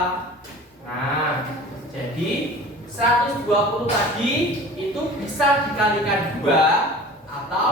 Nah, jadi 120 tadi itu bisa dikalikan 2 atau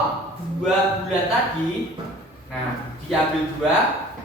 2 bulan tadi. Nah, diambil 2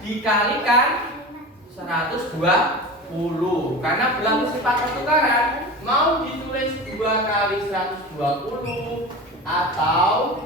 dikalikan 120. Karena berlaku sifat pertukaran, mau ditulis 2 kali 120 atau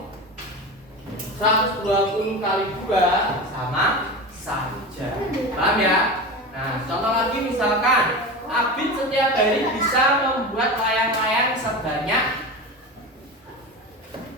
120 kali 2 sama saja. Paham ya? Nah, contoh lagi misalkan Abid setiap hari bisa membuat layang-layang sebanyak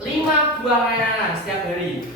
5 buah layangan setiap hari.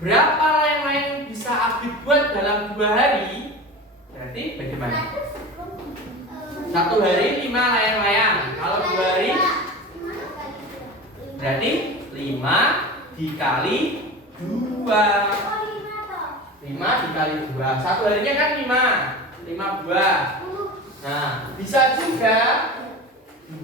Berapa layang-layang yang bisa Abid buat dalam 2 hari? Berarti bagaimana? 1 hari 5 layang-layang. Kalau 2 hari berarti 5 dikali 2. 5 dikali 2. 1 harinya kan 5 buah. Nah, bisa juga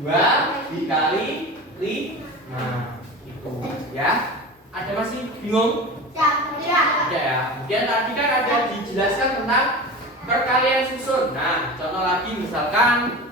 2 dikali 5. Itu ya. Ada masih bingung? Ada ya. Kemudian tadi kan ada dijelaskan tentang perkalian susun. Nah, contoh lagi misalkan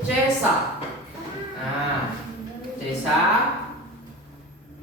Cesa. Nah, Cesa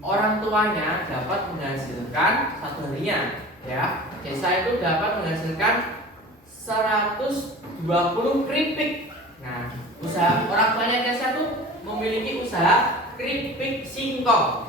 orang tuanya dapat menghasilkan 1 harinya ya. Cesa itu dapat menghasilkan 120 keripik. Nah, usaha orang tuanya Cesa itu memiliki usaha keripik singkong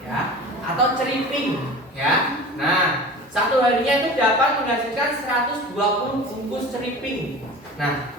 ya, atau ceriping ya. Nah, 1 harinya itu dapat menghasilkan 120 bungkus ceriping. Nah,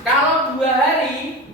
kalau 2 hari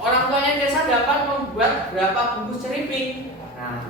orang tuanya Cesa dapat membuat berapa bungkus ceriping? Nah,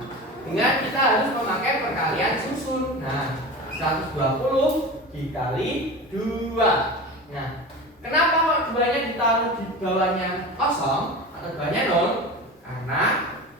dengan kita harus memakai perkalian susun. Nah, 120 dikali 2. Nah, kenapa kok 2-nya ditaruh di bawahnya kosong atau bawahnya 0? Karena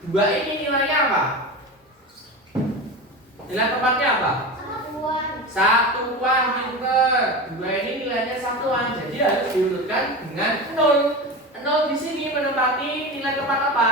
2 ini nilainya apa? Nilai tempatnya apa? Satuan, pinter. 2 ini nilainya satuan, jadi harus diurutkan dengan 0. 0 di sini menempati nilai tempat apa?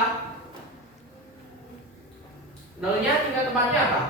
0-nya tinggal tempatnya apa?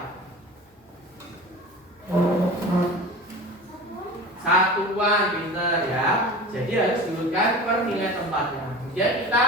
Satuan, pinter ya. Jadi harus diurutkan per nilai tempatnya. Kemudian kita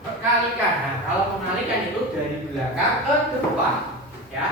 perkalikan. Nah, kalau pengalikan itu dari belakang ke depan, ya.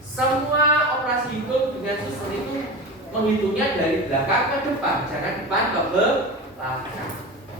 Semua operasi hitung dengan susun itu menghitungnya dari belakang ke depan, jangan depan ke belakang.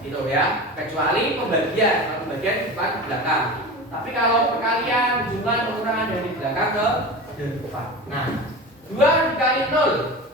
Gitu ya. Kecuali pembagian, kalau pembagian depan ke belakang. Tapi kalau perkalian jumlah pengurangan dari belakang ke depan. Nah, 2 dikali 0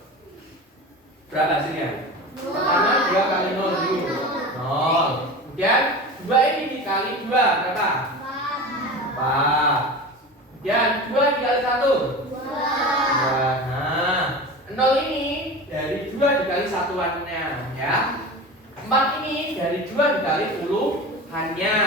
berapa hasilnya? Pertama 2 kali 0 dulu 0. Kemudian 2 ini dikali 2 berapa? 4. Kemudian 2 dikali 1 2. Nah, 0 ini dari 2 dikali satuannya ya. 4 ini dari 2 dikali puluhannya.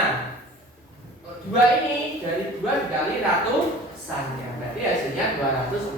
2 ini dari 2 dikali ratusannya. Berarti hasilnya 240.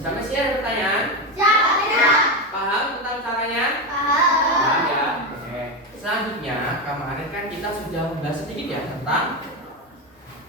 Sampai sini ada pertanyaan? Paham tentang caranya? Paham ya. Oke. Selanjutnya kemarin kan kita sudah membahas sedikit ya tentang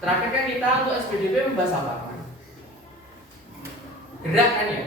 terakhir kan kita untuk SPDP membahas apa? Gerak kan ya?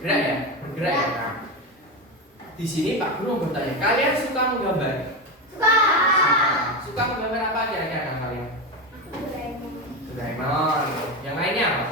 Gerak ya? Bergerak ya kan? Di sini Pak Guru bertanya, kalian suka menggambar? Suka menggambar apa kira-kira kan kalian? Doraemon. Yang lainnya apa?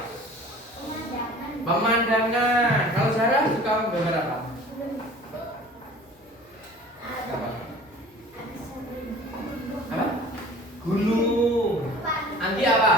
Pemandangan. Kalau Sarah suka menggambar apa? Apa? Gunung. Andi apa?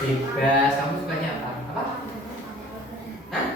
Bebas. Kamu sukanya apa? Apa? Hah?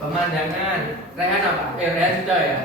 Pemandangan. Rehan apa? Rehan sudah ya.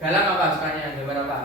Galang apa sukanya? Gambar apa?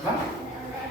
Apa?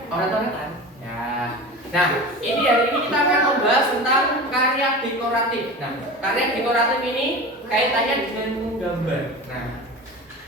Oret-oretan. Ya. Nah, ini hari ini kita akan membahas tentang karya dekoratif. Nah, karya dekoratif ini kaitannya dengan menggambar. Nah,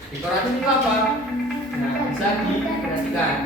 dekoratif itu apa? Nah, bisa diperhatikan.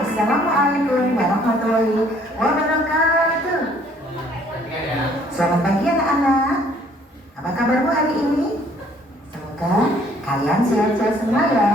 Assalamualaikum warahmatullahi wabarakatuh. Perhatikan ya. Selamat pagi anak-anak. Apa kabarmu hari ini? Semoga kalian sehat-sehat semua ya.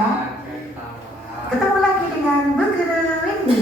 Ketemu lagi dengan Bu Guru Windy.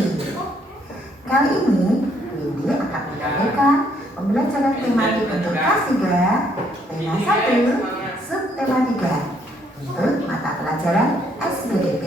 Kali ini Windy akan menyampaikan pembelajaran tematik untuk kelas 3, tema 1, subtema 3 untuk mata pelajaran SBDP.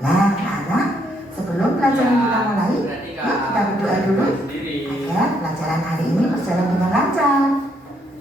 Nah, anak, sebelum pelajaran kita mulai, yuk kita berdoa dulu agar pelajaran hari ini berjalan dengan lancar.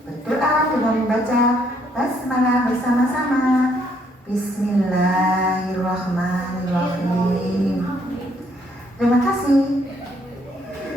Berdoa dengan membaca basmalah bersama-sama. Bismillahirrahmanirrahim. Terima kasih.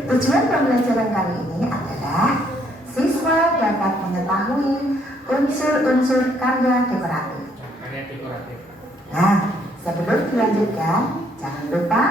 Tujuan pembelajaran kali ini adalah siswa dapat mengetahui unsur-unsur karya dekoratif. Karya dekoratif. Nah, sebelum dilanjutkan, jangan lupa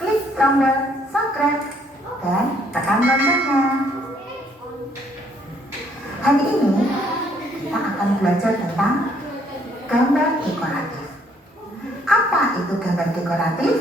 klik tombol subscribe dan tekan loncengnya. Hari ini kita akan belajar tentang gambar dekoratif. Apa itu gambar dekoratif?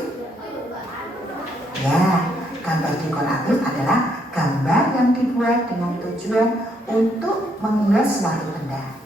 Ya, gambar dekoratif adalah gambar yang dibuat dengan tujuan untuk menghias suatu benda.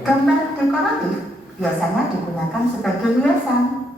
Gambar dekoratif biasanya digunakan sebagai hiasan.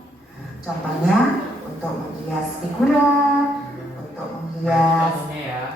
Contohnya untuk menghias figuran, untuk menghias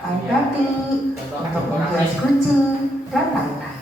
kain batik, untuk menghias kucing, dan lain-lain.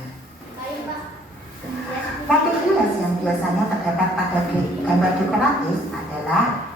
Motif hias yang biasanya terdapat pada gambar dekoratif adalah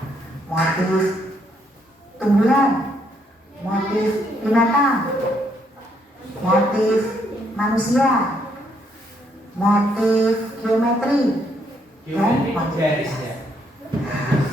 motif tumbuhan, motif binatang, motif manusia, motif geometri, dan motif garis ya.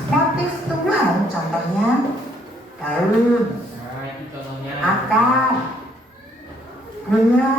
motif tumbuhan contohnya daun, Nah, itu contohnya. akar, bunga,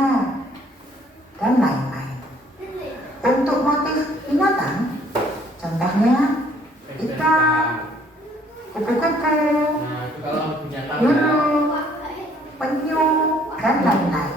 dan lain-lain. Untuk motif binatang contohnya ikan, kupu-kupu, Nah, itu kalau binatang ya. burung, penyu, dan lain-lain.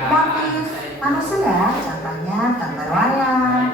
Motif manusia, contohnya gambar wayang,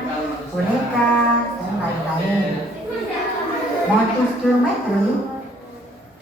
boneka, dan lain-lain. Motif geometri,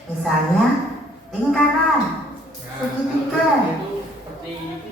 misalnya lingkaran, segitiga,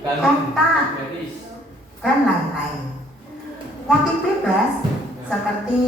kotak, dan lain-lain. Motif bebas seperti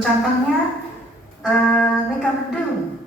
contohnya megamendung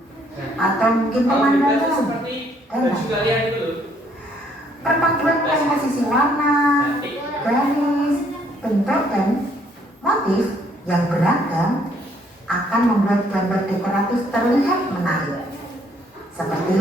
atau mungkin pemandangan seperti dan baju lain. kalian itu loh. Perpaduan komposisi warna, garis, bentuk, dan motif yang beragam akan membuat gambar dekoratif terlihat menarik. Seperti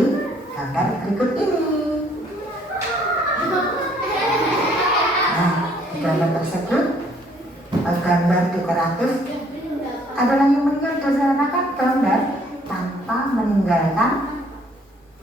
gambar berikut ini. Nah, di gambar tersebut, gambar dekoratif adalah yang menyederhanakan gambar tanpa meninggalkan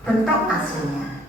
bentuk aslinya.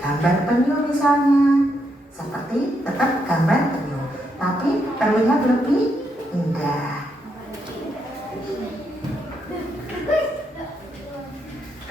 Gambar penyu misalnya, seperti tetap gambar penyu, tapi terlihat lebih indah.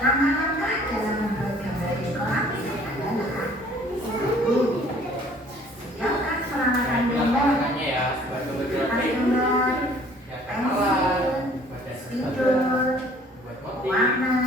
Langkah-langkah dalam membuat gambar dekoratif adalah: 1. Siapkan peralatan gambar, Makanya ya, buat gambar kertas grafik, gambar, ya pensil, buat spidol, buat motif. warna,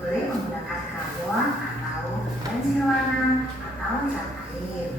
boleh menggunakan karbon atau pensil warna atau cat air.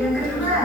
Yang kedua,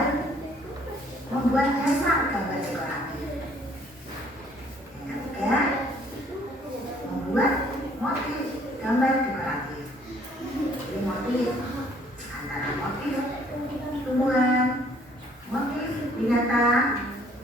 membuat dasar gambar dekoratif. Yang ketiga, membuat motif gambar dekoratif. Jadi motif antara motif tumbuhan, motif binatang,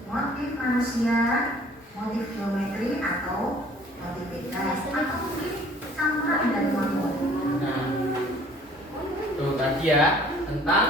motif manusia, motif geometri atau motif bebas, atau mungkin campuran dan mamut. Nah, itu tadi ya tentang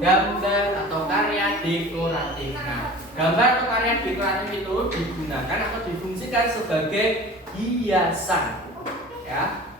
gambar atau karya dekoratif. Nah, gambar atau karya dekoratif itu digunakan atau difungsikan sebagai hiasan, ya.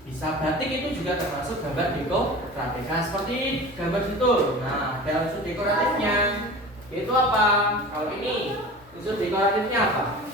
Bisa batik itu juga termasuk gambar dekoratif. Nah, seperti gambar situ. Nah, ada unsur dekoratifnya. Itu apa? Kalau ini unsur dekoratifnya apa?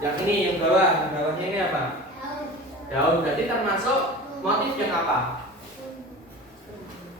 Yang ini, yang bawahnya ini apa? Daun. Berarti termasuk motif yang apa?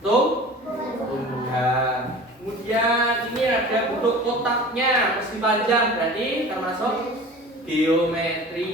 Tumbuhan. Kemudian ini ada bentuk kotaknya meski panjang, berarti termasuk geometri.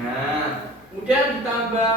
Nah, kemudian ditambah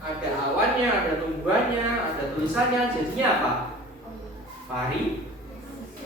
ada awannya, ada tumbuhannya, ada tulisannya, jadinya apa?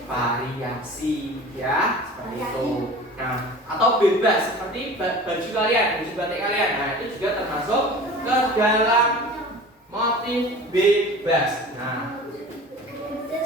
Variasi, ya, seperti itu. Nah, atau bebas seperti baju kalian, baju batik kalian. Nah, itu juga termasuk ke dalam motif bebas. Nah,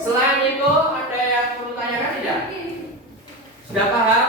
selain itu ada yang perlu tanyakan tidak? Sudah paham?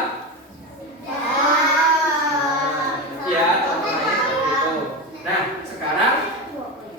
Ya, contohnya seperti itu. Nah, sekarang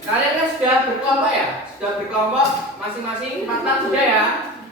kalian kan sudah berkelompok ya? Sudah berkelompok masing-masing 4 sudah ya?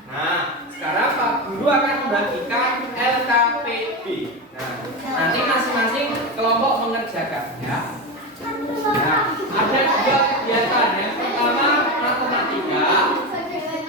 Nah, sekarang Pak Guru akan membagikan LKPB. Nah, nanti masing-masing kelompok mengerjakan ya. Nah, ada 2 kegiatan. Yang pertama matematika,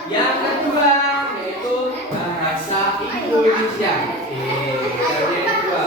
yang kedua yaitu bahasa Indonesia. Jadi yang kedua.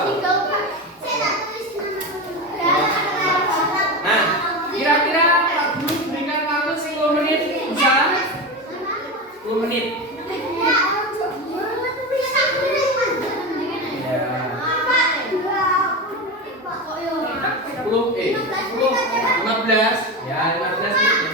Nah, kira-kira Pak Guru berikan waktu 10 menit, bisa? 10 menit. Ya. 15 ya, 15 menit.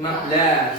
15.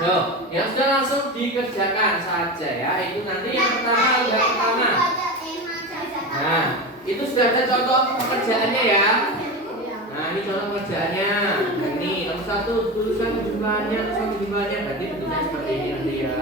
Yo, yang sudah langsung dikerjakan saja ya. Itu nanti yang pertama. Nah, itu sudah ada contoh pekerjaannya ya. Nah, ini contoh pekerjaannya. Nah, ini nomor 1 tuliskan jumlahnya, berarti bentuknya seperti ini nanti ya.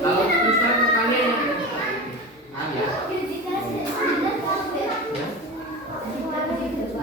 Kalau tuliskan kalian ya.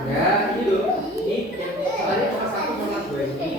Ya, ini loh. Ini yang soalnya nomor 1 nomor 2 ini.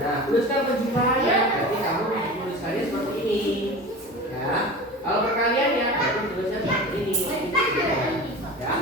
Nah, tuliskan penjumlahannya, berarti kamu tulisannya seperti ini. Ya. Kalau perkalian ya, kamu tulisnya seperti ini. Ya.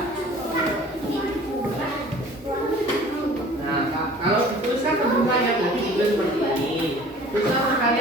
Nah, kalau dituliskan penjumlahannya berarti juga seperti ini. Tuliskan perkalian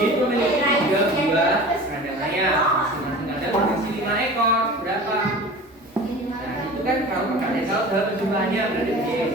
Udin memiliki 3 buah kandang ayam. Masing-masing kandang berisi 5 ekor. Berapa? Nah, itu kan kalau perkalian kalau dalam jumlahnya berarti begini.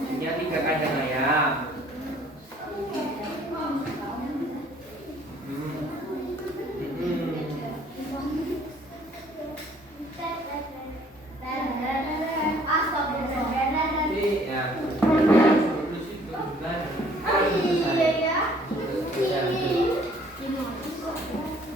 Punya 3 kandang ayam.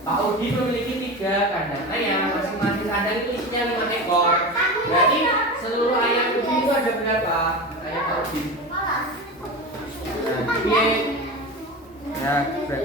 Pak Udi memiliki 3 kandang ayam, masing-masing kandang itu isinya 5 ekor. Berarti seluruh ayam Udi itu ada berapa? Ayam Pak Udi. Nah, ya,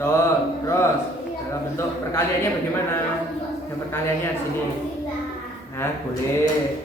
tuh, terus dalam bentuk perkaliannya bagaimana? Yang perkaliannya di sini. Nah, boleh.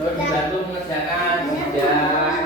Lalu dibantu mengerjakan dan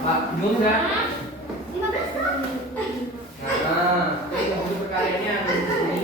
Pak bingung nggak? Nah, ini untuk perkaliannya di sini.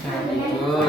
Nah, tidur.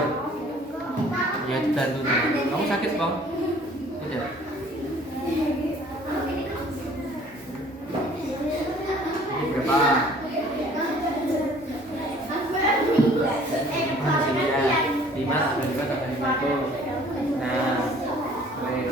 Ya dibantu. Kamu sakit, Bang? Tidak. Ini berapa? Lima, ada juga kata 5 itu. Nah, boleh.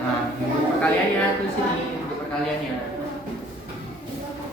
Nah, untuk perkaliannya tuh sini, untuk perkaliannya.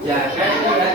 Ya, kan itu ya.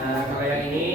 Nah, kalau yang ini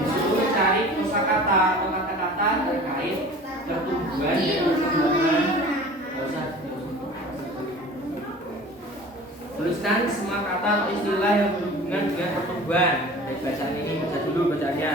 disuruh cari kosakata atau kata-kata terkait pertumbuhan dan perkembangan. Nggak usah. Tuliskan semua kata atau istilah yang berhubungan dengan pertumbuhan. Baik, bacaan ini baca dulu bacaannya.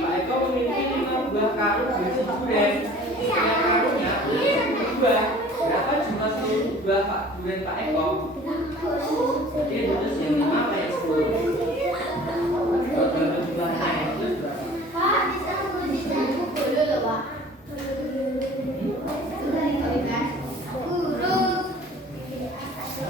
Pak Eko memiliki 5 buah karung berisi durian. Setiap karungnya berisi 1 buah. Berapa jumlah seluruh buah durian Pak Eko? Oke, terus yang 5 apa yang 10? Kalau dalam jumlahnya yang itu berapa?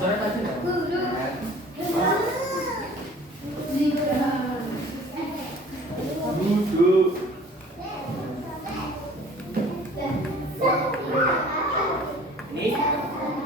Suara tadi nggak? Duduk. Ini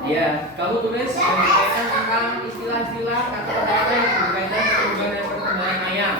ya, kamu tulis yang berkaitan tentang istilah-istilah kata-kata yang berkaitan pertumbuhan dan perkembangan ayam.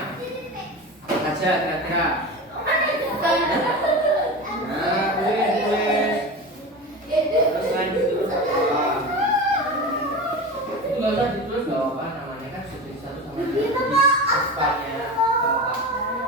Apa saja kira-kira? Nah, boleh tulis. Terus lanjut terus apa? Itu nggak usah ditulis nggak apa namanya kan sudah 1 sama 2.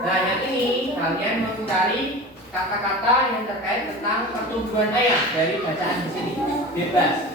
Nah, yang ini kalian mencari kata-kata yang terkait tentang pertumbuhan ayam dari bacaan di sini. Bebas.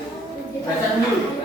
Baca dulu.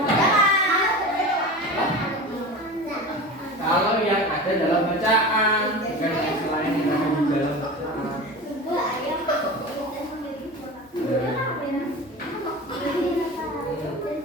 Kalau yang ada dalam bacaan, bukan istilah yang ada di dalam bacaan.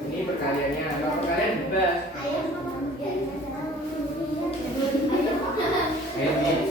Ini perkaliannya. Kalau perkalian bebas.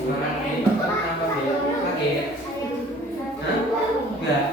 Sekarang ini kenapa dia kaget? Hah? Enggak.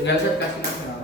Enggak usah kasih nama.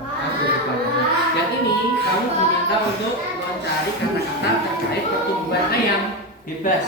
Yang ini kamu diminta untuk mencari kata-kata terkait pertumbuhan ayam. Bebas.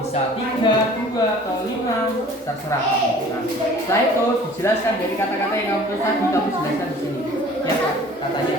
Bisa 3, 2, atau 5. terserah kamu. Nah, setelah itu dijelaskan dari kata-kata yang kamu tulis tadi, kamu jelaskan di sini. Ya kan, katanya.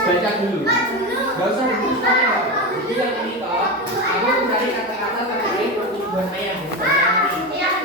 Baca dulu. Gak usah ditulis pakai. Jadi yang ini toh, kamu mencari kata-kata terkait pertumbuhan ayam.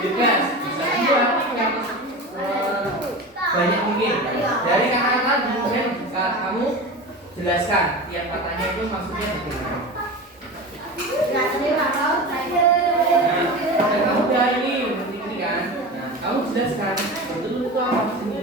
Jelas, bisa juga kamu banyak mungkin. Dari kata-kata kemudian kamu jelaskan tiap katanya itu maksudnya bagaimana. Nah, kamu udah ini kan. Nah, kamu jelaskan bertelur itu apa di sini?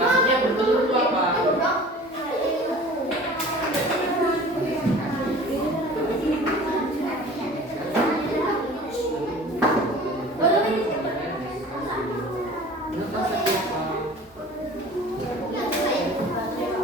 Maksudnya bertelur itu apa?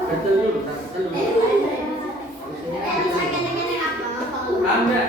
Bertelur. Enggak.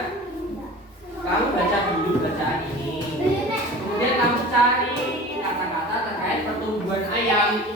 Kamu baca dulu bacaan ini. Kemudian kamu cari kata-kata terkait pertumbuhan ayam.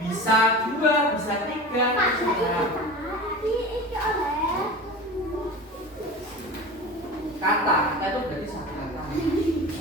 Bisa 2, bisa 3, terserah. Kata itu berarti satu kata.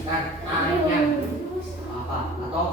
Kan ayam apa atau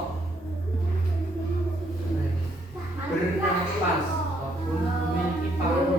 bernafas ataupun memiliki paru.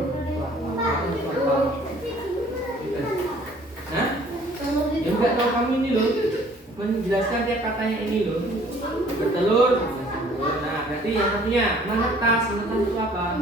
Nah, yang enggak tahu kamu ini loh, menjelaskan tiap katanya ini loh. Bertelur. Nah, berarti yang satunya menetas. Menetas itu apa?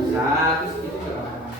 Bisa, terus itu apa?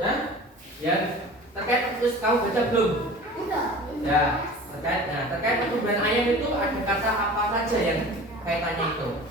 Nah, ya terkait terus kamu baca belum? Ya, terkait pertumbuhan ayam itu ada kata apa saja yang kaitannya itu?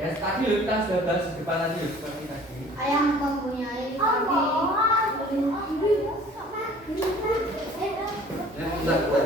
Ya tadi loh kita sudah bahas di depan tadi loh, seperti tadi. Ayam mempunyai kaki. Bentar.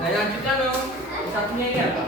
Nah, lanjutnya dong. Satunya ini apa?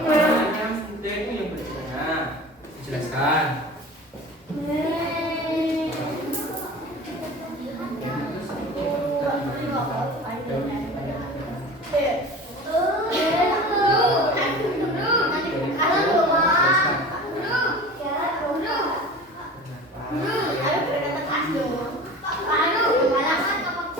Yang muda itu yang bagaimana? Dijelaskan.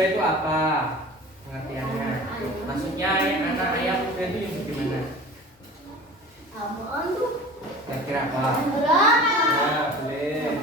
Itu apa pengertiannya? Maksudnya anak ayam muda itu yang bagaimana? Kira-kira apa? Nah, boleh.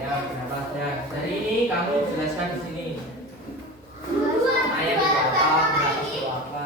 Ya, kenapa? Ya, dari ini kamu jelaskan di sini. Ayam itu apa? Berapa itu apa?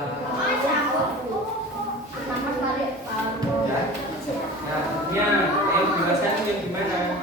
Ya, ayo jelaskan yang gimana?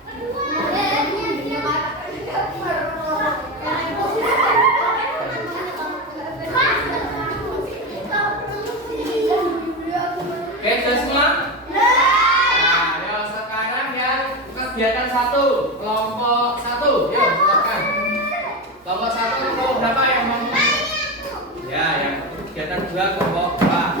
kegiatan 2 kelompok A.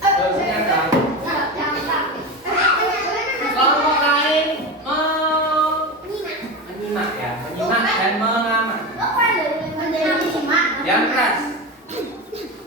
Terusnya kan kelompok lain menyimak ya, menyimak dan mengamak. Yang keras.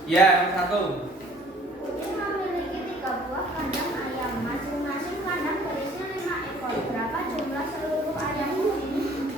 Ya, yang satu. Kucing memiliki 3 buah kandang ayam. Masing-masing kandang berisi 5 ekor. Berapa jumlah seluruh ayam kucing?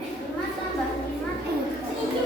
5 tambah 5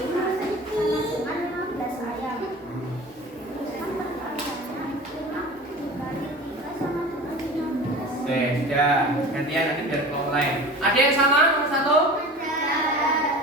sama dengan 15 ayam. Teruskan perkaliannya. 5 dikali 3 sama dengan 15. Oke, sudah. Gantian nanti biar kelompok lain. Ada yang sama nomor 1?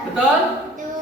Betul?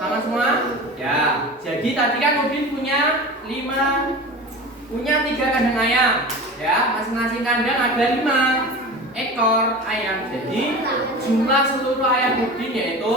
Sama semua? Ya. Jadi tadi kan Udin punya 3 kandang ayam. Ya, masing-masing kandang ada 5 ekor ayam. Jadi jumlah seluruh ayam Udin yaitu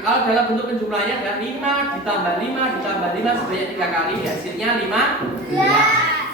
kalau dalam bentuk penjumlahannya adalah 5 ditambah 5 ditambah 5 sebanyak 3 kali, hasilnya 5.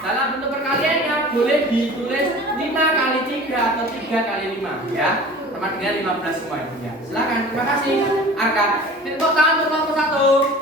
Dalam bentuk perkaliannya boleh ditulis 5 kali 3 atau 3 kali 5 ya. Sama dengan 15 semua itu ya. Silakan, terima kasih. Angkat. Tepuk tangan untuk nomor 1.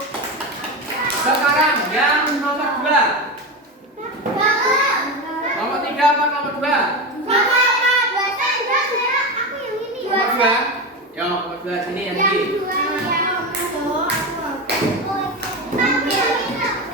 Sekarang yang nomor 2. Nomor 3 apa nomor 2? Nomor 2. Yo, nomor 2 sini yang ini.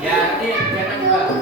Ya, ini jangan juga.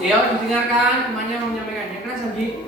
Yo, didengarkan, temannya mau menyampaikan. Yang keras lagi.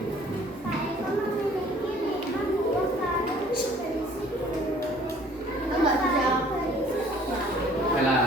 Baiklah.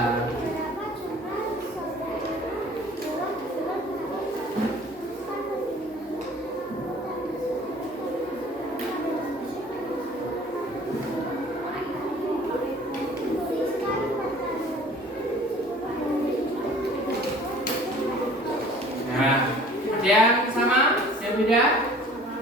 Nah, ada yang sama? Yang beda?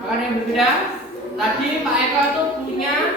Apakah ada yang berbeda? Tadi Pak Eko itu punya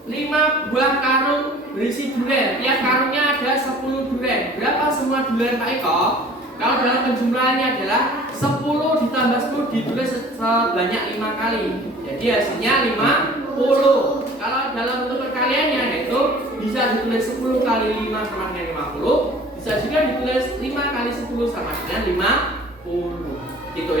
5 buah karung berisi durian. Tiap karungnya ada 10 durian. Berapa semua durian Pak Eko? Kalau dalam penjumlahannya adalah 10 ditambah 10 ditulis sebanyak 5 kali. Jadi hasilnya 50. Kalau dalam bentuk perkaliannya yaitu bisa ditulis 10 kali 5 sama dengan 50. Bisa juga ditulis 5 kali 10 sama dengan 50. Gitu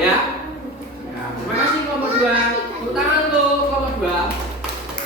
ya. Nah, terima kasih kelompok 2. Tepuk tangan untuk kelompok 2.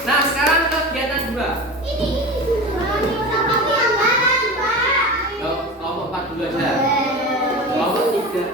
Nah, sekarang kegiatan 2. Yuk, kelompok 4 dulu aja. Kelompok 3.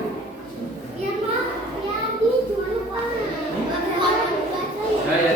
Ya,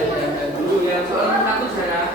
dulu ya. Soal nomor 1 saudara.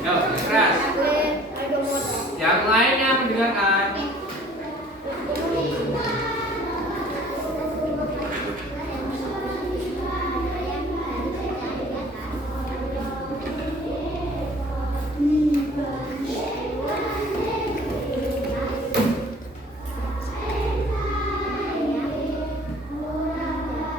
Yuk, keras. Yang lainnya mendengarkan.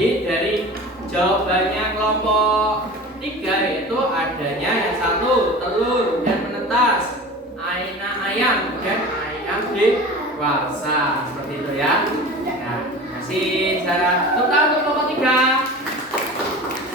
Jadi dari jawabannya kelompok 3 yaitu adanya yang 1 telur dan menetas, anak ayam dan ayam dewasa seperti itu ya. Nah, kasih cara total untuk kelompok 3.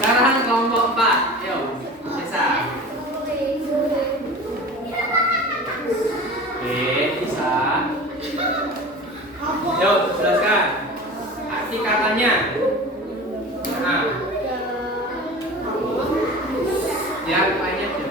Sekarang kelompok 4. Yuk, bisa. Oke, bisa. Yuk, jelaskan arti katanya. Nah, yang banyak ya.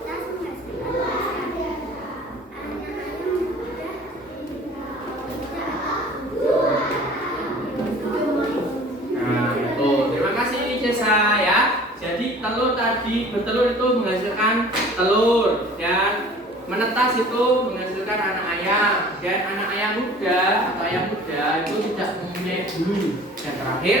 Nah, itu. Terima kasih Jesa ya. Jadi telur tadi bertelur itu menghasilkan telur dan menetas itu menghasilkan anak ayam, dan anak ayam muda atau ayam muda itu tidak mempunyai bulu. Dan terakhir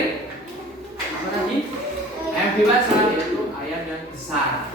apa tadi? Ayam dewasa yaitu ayam yang besar.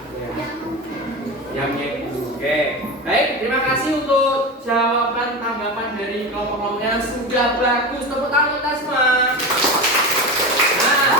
Yang bulu. Oke. Baik, terima kasih untuk jawaban tanggapan dari kelompok-kelompoknya sudah bagus. Tepuk tangan kita semua. Nah,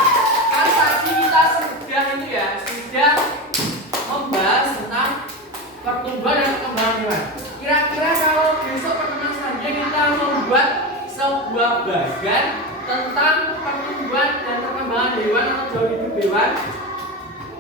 hewan atau jauh hidup hewan?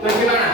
Bagaimana?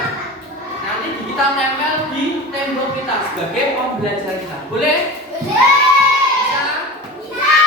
Nanti kita tempel di tembok kita sebagai pembelajaran kita. Boleh? Bisa? Nah,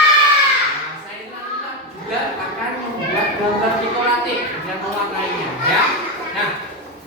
saya nanti juga akan membuat gambar dekoratif yang mewarnainya, ya. Nah,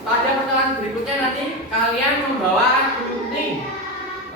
pada pertemuan berikutnya nanti kalian membawa gunting,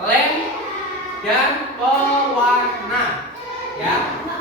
lem, dan pewarna, ya.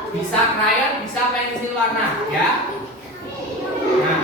Bisa krayon, bisa pensil warna, ya. Nah,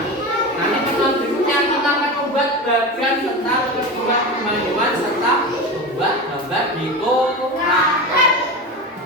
nanti pertemuan berikutnya kita akan membuat bagian tentang perkembangan hewan serta membuat gambar dekoratif.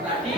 Tadi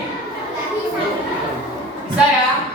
bisa ya?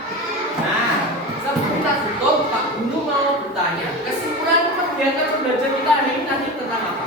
Nah, sebelum kita tutup, Pak Guru mau bertanya, kesimpulan kegiatan pembelajaran kita hari ini tadi tentang apa?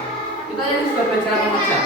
Kita tadi sudah belajar apa saja?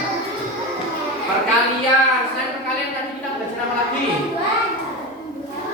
Perkalian, selain perkalian tadi kita belajar apa lagi?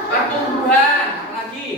Pertumbuhan, apa lagi?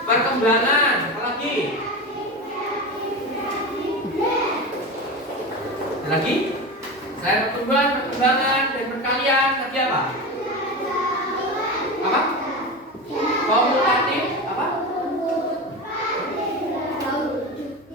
Perkembangan, apa lagi? Ada lagi? Selain pertumbuhan, perkembangan, dan perkalian tadi apa? Apa? Komutatif, apa?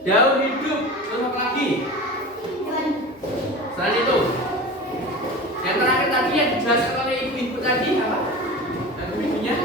Daun hidup, terus apa lagi? Selain itu, yang terakhir tadi yang dijelaskan oleh ibu-ibu tadi apa? Dan ibunya?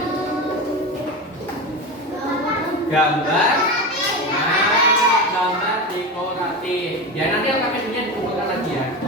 Gambar, gambar dekoratif. Ya nanti LKPD-nya dikumpulkan lagi ya.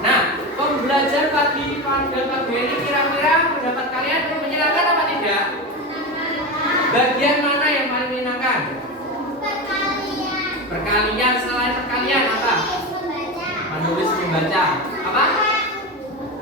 Nah, pembelajaran pada pagi ini kira-kira pendapat kalian menyenangkan apa tidak? Bagian mana yang paling menyenangkan? Perkalian. Selain perkalian apa? Menulis, membaca. Apa?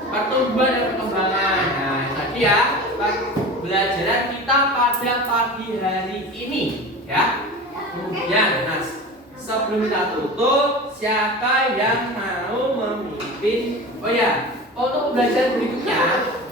Pertumbuhan dan perkembangan. Nah, tadi ya pembelajaran kita pada pagi hari ini, ya. Kemudian, nah, sebelum kita tutup, siapa yang mau memimpin? Oh ya, untuk pembelajaran berikutnya,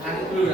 nanti dulu.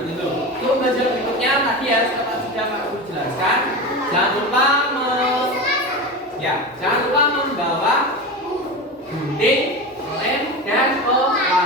Untuk pembelajaran berikutnya tadi ya sudah Pak Guru jelaskan. Jangan lupa membawa gunting, lem, dan pewarna.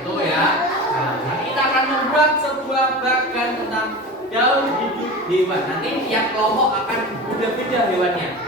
Itu ya. Nah, nanti kita akan membuat sebuah bagan tentang daun hidup hewan. Nanti tiap kelompok akan beda-beda hewannya.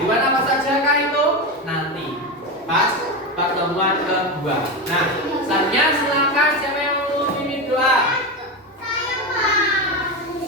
Hewan apa saja kah itu? Nanti pas pertemuan kedua. Nah, selanjutnya silakan siapa yang mau memimpin doa?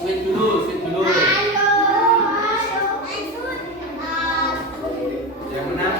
Sweet dulu. Yang menang.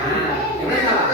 Nah, yang menang siapa?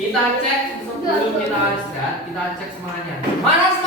Kita cek sebelum kita istirahat, kita cek semangatnya. Mana